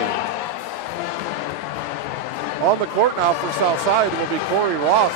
On the court now for Southside will be Corey Ross.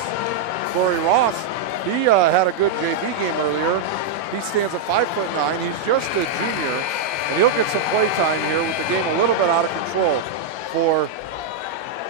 Corey Ross, he had a good JV game earlier. He stands at 5'9". He's just a junior, and he'll get some play time here with the game a little bit out of control for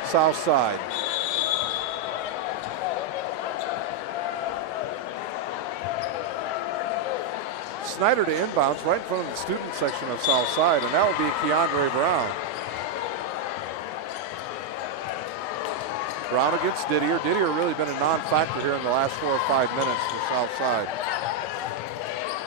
Southside. Snider to inbounds right in front of the student section of Southside, and that will be Keandre Brown. Brown against Didier. Didier really been a non-factor here in the last 4 or 5 minutes for Southside.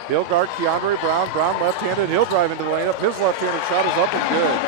He'll guard Keandre Brown. Brown left-handed. He'll drive into the lane up. His left-handed shot is up and good.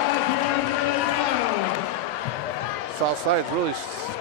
Southside's really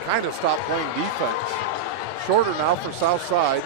kind of stopped playing defense. Shorter now for Southside.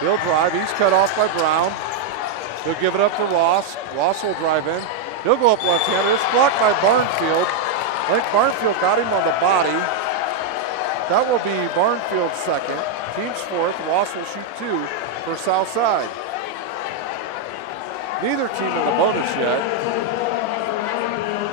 He'll drive. He's cut off by Brown. He'll give it up to Ross. Ross will drive in. He'll go up left-handed. It's blocked by Barnfield. I think Barnfield got him on the body. That will be Barnfield's second. Team's fourth. Ross will shoot 2 for Southside. Neither team in the bonus yet.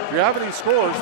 If you have any scores,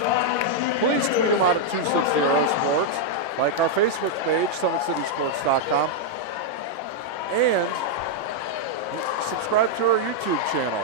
please tweet them out at 260 Sports. Like our Facebook page, SummitCitySports.com. And subscribe to our YouTube channel.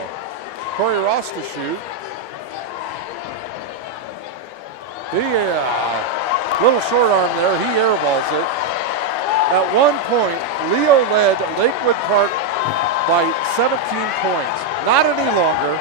Corey Ross to shoot. He, little short arm there, he airballs it. At one point, Leo led Lakewood Park by 17 points. Not any longer.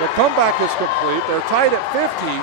The comeback is complete. They're tied at 50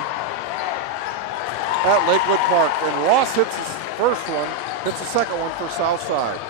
at Lakewood Park. And Ross hits his first one, hits the second one for Southside.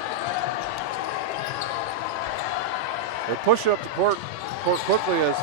They push it up the court quickly as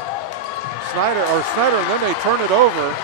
Snider, and then they turn it over.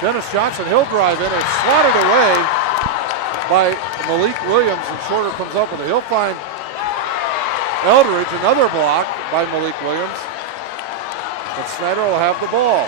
Dennis Johnson, he'll drive in and swatted away by Malik Williams, and Shorter comes up with it. He'll find Eldridge, another block by Malik Williams. But Snider will have the ball.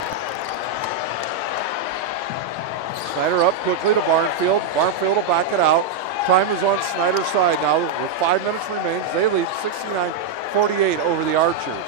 Snider up quickly to Barnfield. Barnfield will back it out. Time is on Snider's side now with 5 minutes remains. They lead 69-48 over the Archers.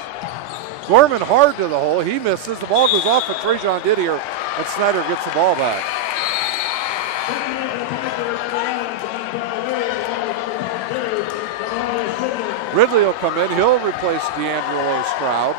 Gorman hard to the hole. He misses. The ball goes off of Trajan Didier, and Snider gets the ball back. Ridley will come in. He'll replace D'Angelo Stroud.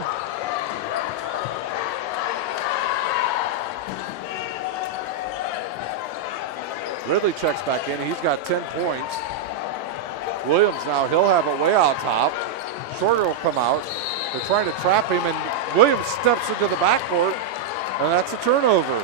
Ridley checks back in. He's got 10 points. Williams now, he'll have it way out top. Shorter will come out. They're trying to trap him, and Williams steps into the backcourt, and that's a turnover.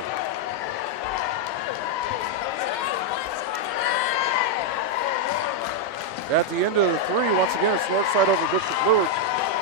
At the end of the three, once again, it's Northside over Bishop Lewis,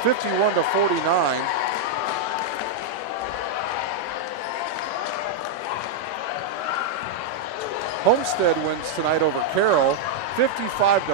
51-49. Homestead wins tonight over Carroll, 55-44.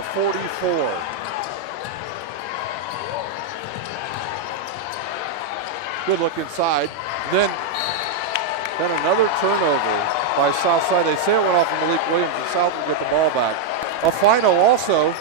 Good look inside. Then another turnover by Southside. They say it went off of Malik Williams, and South will get the ball back. A final also,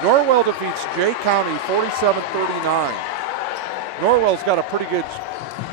Norwell defeats Jay County 47-39. Norwell's got a pretty good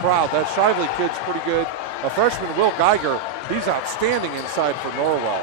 crowd. That Shively kid's pretty good. A freshman, Will Geiger, he's outstanding inside for Norwell.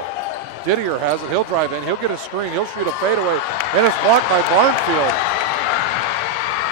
Didier has it. He'll drive in. He'll get a screen. He'll shoot a fadeaway, and it's blocked by Barnfield.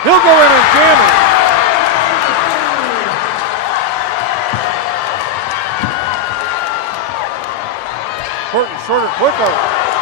He'll go in and jam it. Horton shorter, quicker.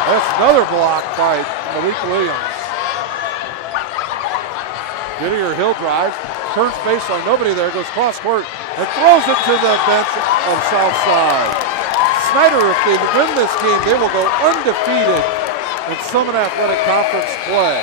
That's another block by Malik Williams. Didier Hill drives, turns baseline, nobody there, goes cross court, and throws it to the bench of Southside. Snider, if they win this game, they will go undefeated in Summit Athletic Conference play.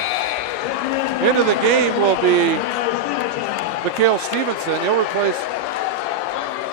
Into the game will be Mikhail Stevenson. He'll replace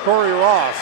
Corey Ross.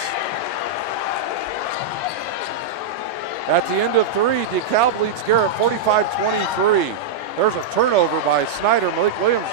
At the end of three, DeKalb leads Garrett 45-23. There's a turnover by Snider. Malik Williams,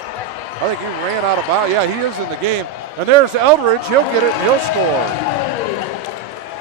I think he ran out of bounds. Yeah, he is in the game. And there's Eldridge. He'll get it and he'll score.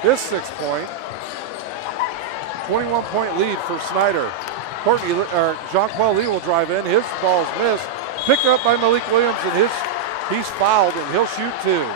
His 6 point. 21-point lead for Snider. Jonquel Lee will drive in. His ball's missed. Picked up by Malik Williams, and he's fouled, and he'll shoot two.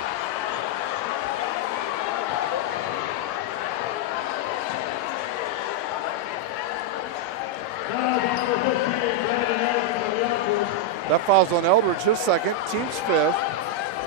That foul's on Eldridge, his second, team's fifth.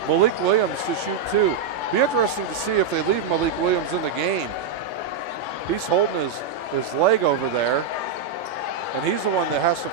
Malik Williams to shoot two. Be interesting to see if they leave Malik Williams in the game. He's holding his leg over there, and he's the one that has to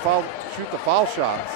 shoot the foul shots.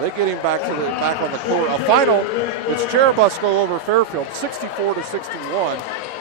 They get him back on the court. A final, it's Cherubusco over Fairfield, 64-61,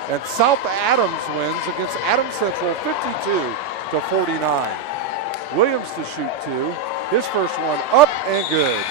and South Adams wins against Adams Central, 52-49. Williams to shoot two. His first one up and good.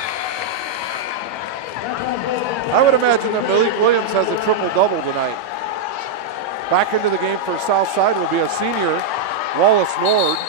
I would imagine that Malik Williams has a triple-double tonight. Back into the game for Southside will be a senior, Wallace Nord.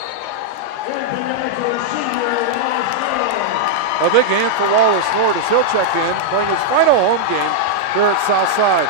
A big hand for Wallace Nord as he'll check in, playing his final home game here at Southside.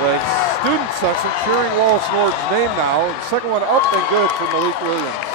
The student section cheering Wallace Nord's name now. The second one up and good for Malik Williams.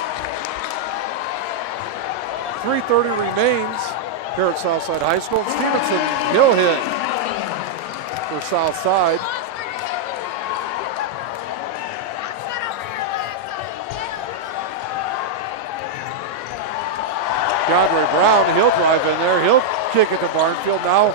3:30 remains here at Southside High School. And Stevenson, he'll hit for Southside. DeAndre Brown, he'll drive in there. He'll kick it to Barnfield. Now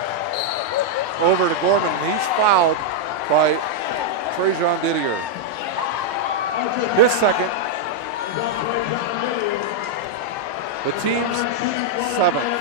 over to Gorman, and he's fouled by Trajan Didier. His second. The team's seventh.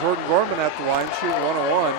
Jordan Gorman at the line, shooting 101.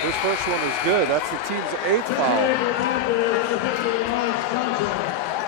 His first one is good. That's the team's eighth foul.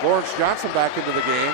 Lawrence Johnson back into the game.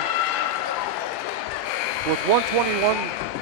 With 1:21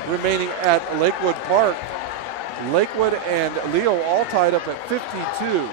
remaining at Lakewood Park, Lakewood and Leo all tied up at 52.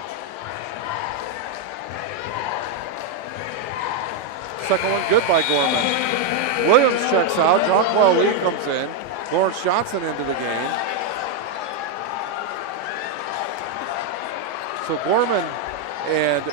Second one good by Gorman. Williams checks out. Jonquel Lee comes in. Lawrence Johnson into the game. So Gorman and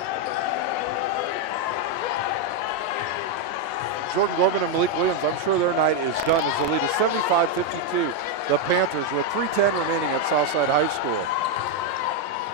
Jordan Gorman and Malik Williams, I'm sure their night is done as the lead is 75-52. The Panthers with 3:10 remaining at Southside High School.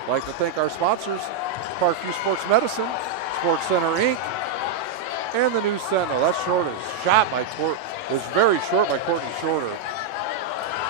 I'd like to thank our sponsors, Parkview Sports Medicine, Sports Center Inc., and the News Sentinel. That short is shot by is very short by Courtney Shorter.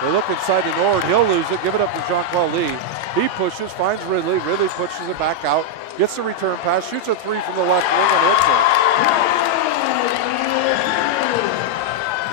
They look inside to Nord. He'll lose it. Give it up to Jonquel Lee. He pushes, finds Ridley. Ridley pushes it back out. Gets the return pass. Shoots a three from the left wing and hits it.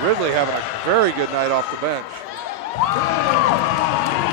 Ridley having a very good night off the bench.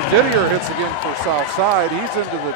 Didier hits again for Southside. He's into the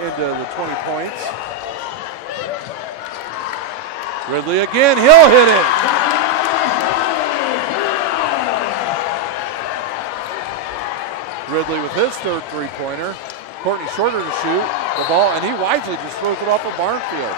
20 points. Ridley again, he'll hit it. Ridley with his third three-pointer. Courtney Shorter to shoot the ball, and he wisely just throws it off of Barnfield.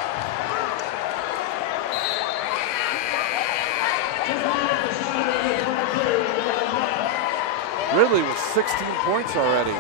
Ridley with 16 points already.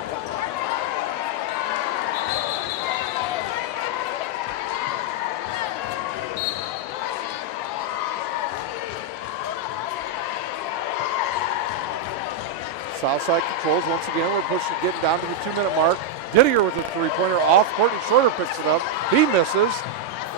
Southside controls once again. We're pushing, getting down to the 2-minute mark. Didier with a three-pointer off. Courtney Shorter picks it up. He misses,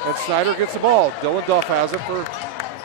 and Snider gets the ball. Dylan Duff has it for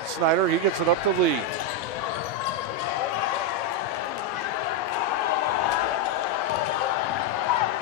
Snider. He gets it up to Lee.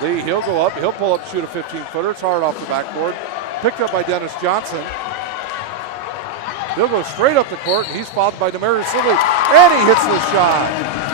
Lee, he'll go up. He'll pull up, shoot a 15-footer. It's hard off the backboard. Picked up by Dennis Johnson. He'll go straight up the court, and he's fouled by Demarius Ridley, and he hits the shot.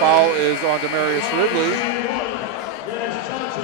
Foul is on Demarius Ridley.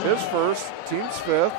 His first, team's fifth.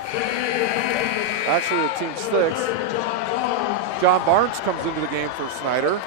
Actually, the team's sixth. John Barnes comes into the game for Snider.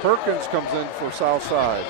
Perkins comes in for Southside.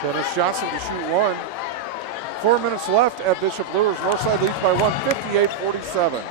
Dennis Johnson to shoot one. 4 minutes left at Bishop Lures. Northside leads by one, 58-47.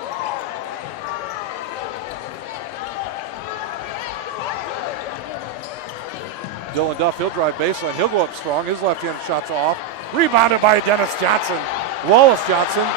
Dylan Duff, he'll drive baseline. He'll go up strong. His left-handed shot's off. Rebounded by Dennis Johnson. Wallace Johnson.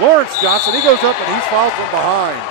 Lawrence Johnson. He goes up and he's fouled from behind.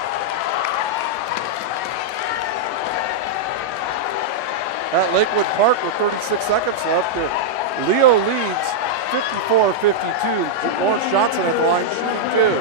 At Lakewood Park with 36 seconds left. Leo leads 54-52. Lawrence Johnson at the line shooting two.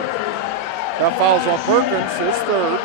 That foul's on Perkins, his third.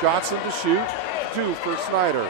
Johnson to shoot, two for Snider.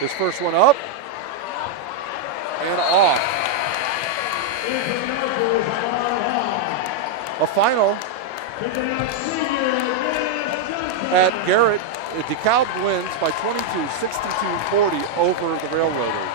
His first one up and off. A final at Garrett. DeKalb wins by 22, 62-40 over the Railroaders.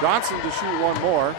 Johnson to shoot one more.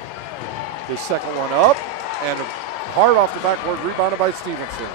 His second one up and hard off the backboard, rebounded by Stevenson.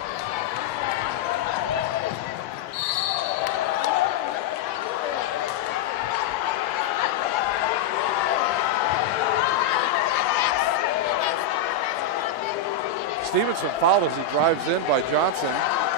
Stevenson fouled as he drives in by Johnson.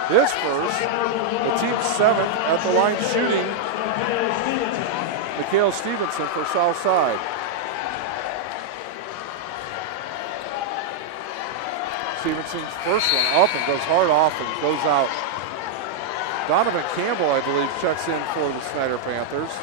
His first, the team's seventh at the line shooting. Mikhail Stevenson for Southside. Stevenson's first one up and goes hard off and goes out. Donovan Campbell, I believe, checks in for the Snider Panthers.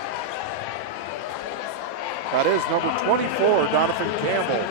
That is number 24, Donovan Campbell.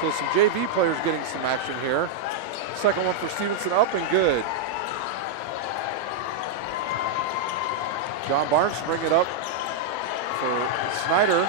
So some JV players getting some action here. Second one for Stevenson up and good. John Barnes bring it up for Snider.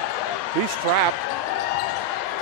He's trapped.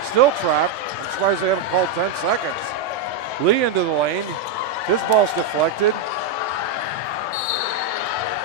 Still trapped. I'm surprised they haven't called 10 seconds. Lee into the lane. His ball's deflected.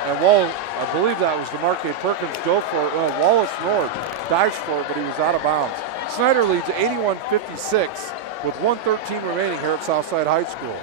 And I believe that was DeMarque Perkins go for it. Wallace North dives for it, but he was out of bounds. Snider leads 81-56 with 1:13 remaining here at Southside High School.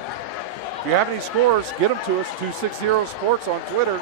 If you have any scores, get them to us, 260 Sports on Twitter.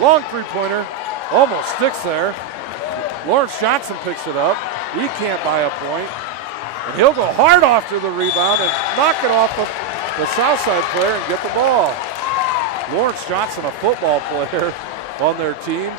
Long three-pointer, almost sticks there. Lawrence Johnson picks it up. He can't buy a point. And he'll go hard off to the rebound and knock it off of the Southside player and get the ball. Lawrence Johnson, a football player on their team,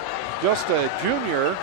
just a junior.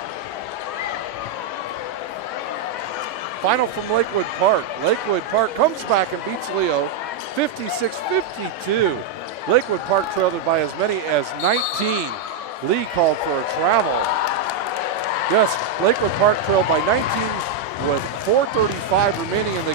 Final from Lakewood Park. Lakewood Park comes back and beats Leo 56-52. Lakewood Park trailed it by as many as 19. Lee called for a travel. Yes, Lakewood Park trailed by 19 with 4:35 remaining in the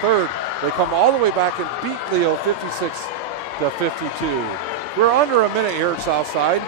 third. They come all the way back and beat Leo 56-52. We're under a minute here at Southside.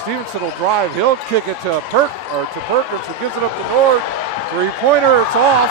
Stevenson will drive. He'll kick it to Perkins, who gives it up to Nord. Three-pointer, it's off.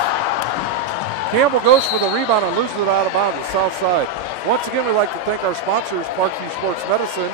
Campbell goes for the rebound and loses it out of bounds at Southside. Once again, we'd like to thank our sponsors, Parkview Sports Medicine,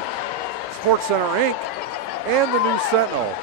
Sports Center Inc., and the News Sentinel.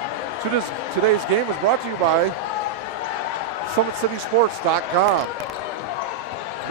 Today's game is brought to you by SummitCitySports.com.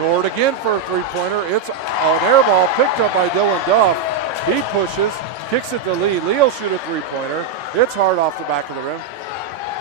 Nord again for a three-pointer. It's an air ball picked up by Dylan Duff. He pushes, kicks it to Lee. Lee will shoot a three-pointer. It's hard off the back of the rim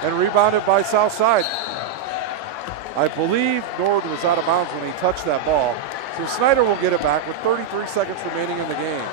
and rebounded by Southside. I believe Nord was out of bounds when he touched that ball. So Snider will get it back with 33 seconds remaining in the game.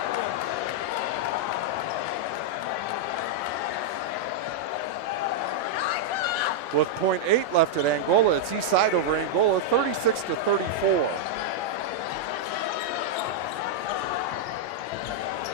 With .8 left at Angola, it's Eastside over Angola, 36-34.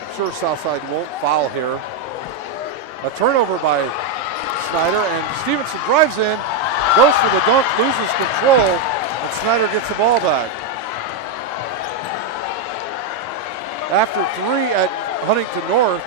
I'm sure Southside won't foul here. A turnover by Snider, and Stevenson drives in, goes for the dunk, loses control, and Snider gets the ball back. After 3 at Huntington North,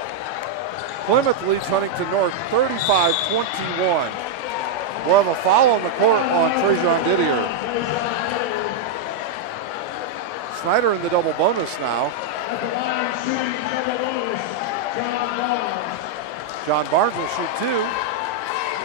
Plymouth leads Huntington North 35-21. We'll have a foul on the court on Trajan Didier. Snider in the double bonus now. John Barnes will shoot 2.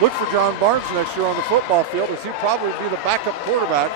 Look for John Barnes next year on the football field, as he'll probably be the backup quarterback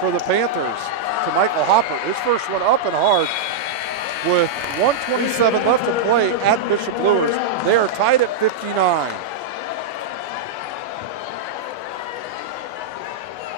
for the Panthers to Michael Hopper. His first one up and hard with 1:27 left to play at Bishop Luers. They are tied at 59.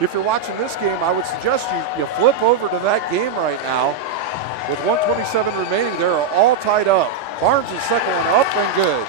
If you're watching this game, I would suggest you flip over to that game right now. With 1:27 remaining, they're all tied up. Barnes' second one up and good.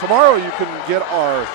Tomorrow you can get our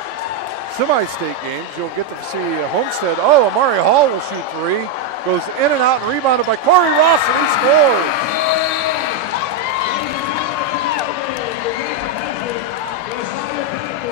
semi-state games. You'll get to see Homestead. Oh, Amari Hall will shoot 3. Goes in and out and rebounded by Corey Ross, and he scores.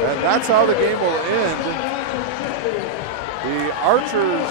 And that's how the game will end. The Archers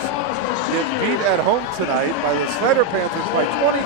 get beat at home tonight by the Snider Panthers by 22,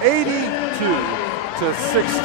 82-60.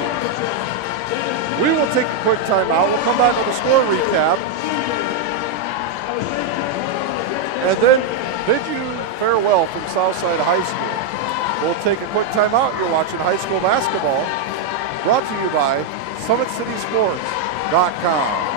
We will take a quick timeout. We'll come back with a score recap. And then bid you farewell from Southside High School. We'll take a quick timeout. You're watching high school basketball, brought to you by SummitCitySports.com.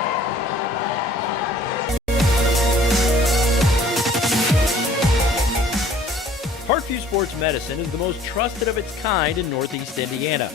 Parkview Sports Medicine is the most trusted of its kind in Northeast Indiana.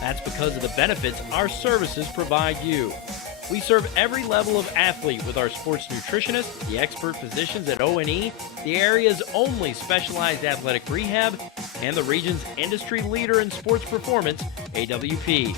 That's because of the benefits our services provide you. We serve every level of athlete with our sports nutritionists, the expert physicians at O&E, the area's only specialized athletic rehab, and the region's industry leader in sports performance, AWP.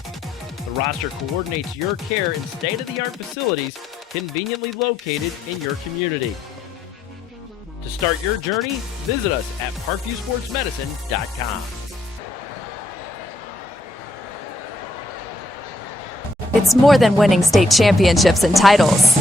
The roster coordinates your care in state-of-the-art facilities conveniently located in your community. To start your journey, visit us at parkviewsportsmedicine.com. It's more than winning state championships and titles.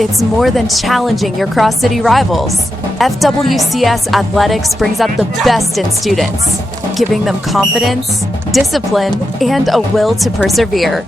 It's more than challenging your cross-city rivals. FWCS Athletics brings out the best in students, giving them confidence, discipline, and a will to persevere.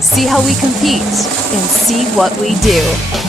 See how we compete and see what we do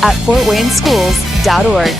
at fortwayneschools.org.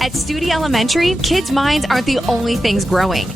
At Studi Elementary, kids' minds aren't the only things growing.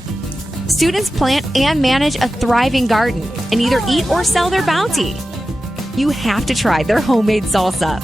Students plant and manage a thriving garden and either eat or sell their bounty. You have to try their homemade salsa.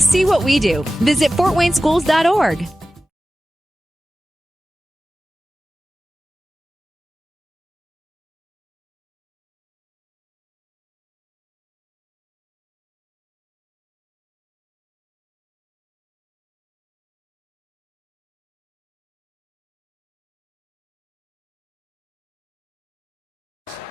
See what we do. Visit fortwayneschools.org.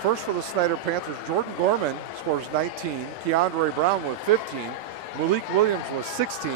First for the Snider Panthers, Jordan Gorman scores 19. Keandre Brown with 15. Malik Williams with 16.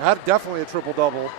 Had definitely a triple-double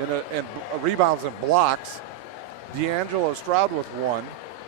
in rebounds and blocks. D'Angelo Stroud with 1.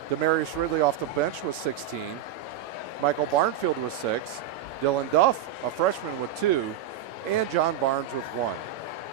Demarius Ridley off the bench with 16. Michael Barnfield with 6. Dylan Duff, a freshman, with 2. And John Barnes with 1.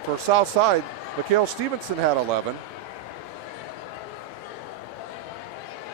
For Southside, Mikhail Stevenson had 11.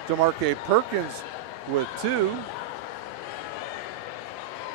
DeMarque Perkins with 2.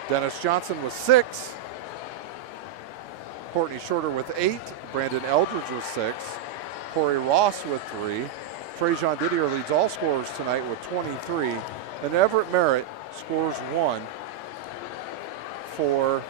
Dennis Johnson with 6. Courtney Shorter with 8. Brandon Eldridge with 6. Corey Ross with 3. Trajan Didier leads all scorers tonight with 23. And Everett Merritt scores 1 for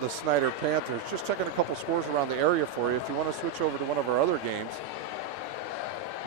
the Snider Panthers. Just checking a couple scores around the area for you. If you want to switch over to one of our other games,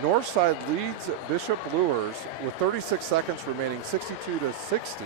Northside leads Bishop Lures with 36 seconds remaining, 62-60.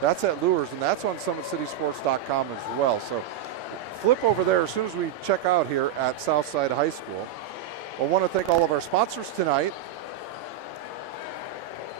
That's at Lures, and that's on SummitCitySports.com as well. So flip over there as soon as we check out here at Southside High School. I want to thank all of our sponsors tonight.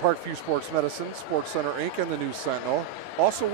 Parkview Sports Medicine, Sports Center Inc., and the News Sentinel. Also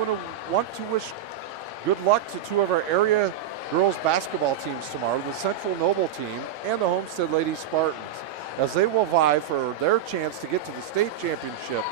want to wish good luck to 2 of our area girls basketball teams tomorrow, the Central Noble team and the Homestead Lady Spartans, as they will vie for their chance to get to the state championship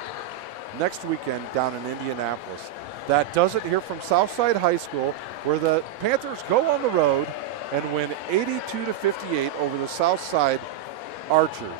next weekend down in Indianapolis. That does it here from Southside High School, where the Panthers go on the road and win 82-58 over the Southside Archers.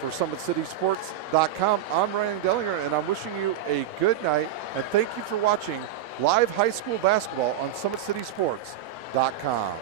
For SummitCitySports.com, I'm Ryan Dellinger, and I'm wishing you a good night, and thank you for watching live high school basketball on SummitCitySports.com.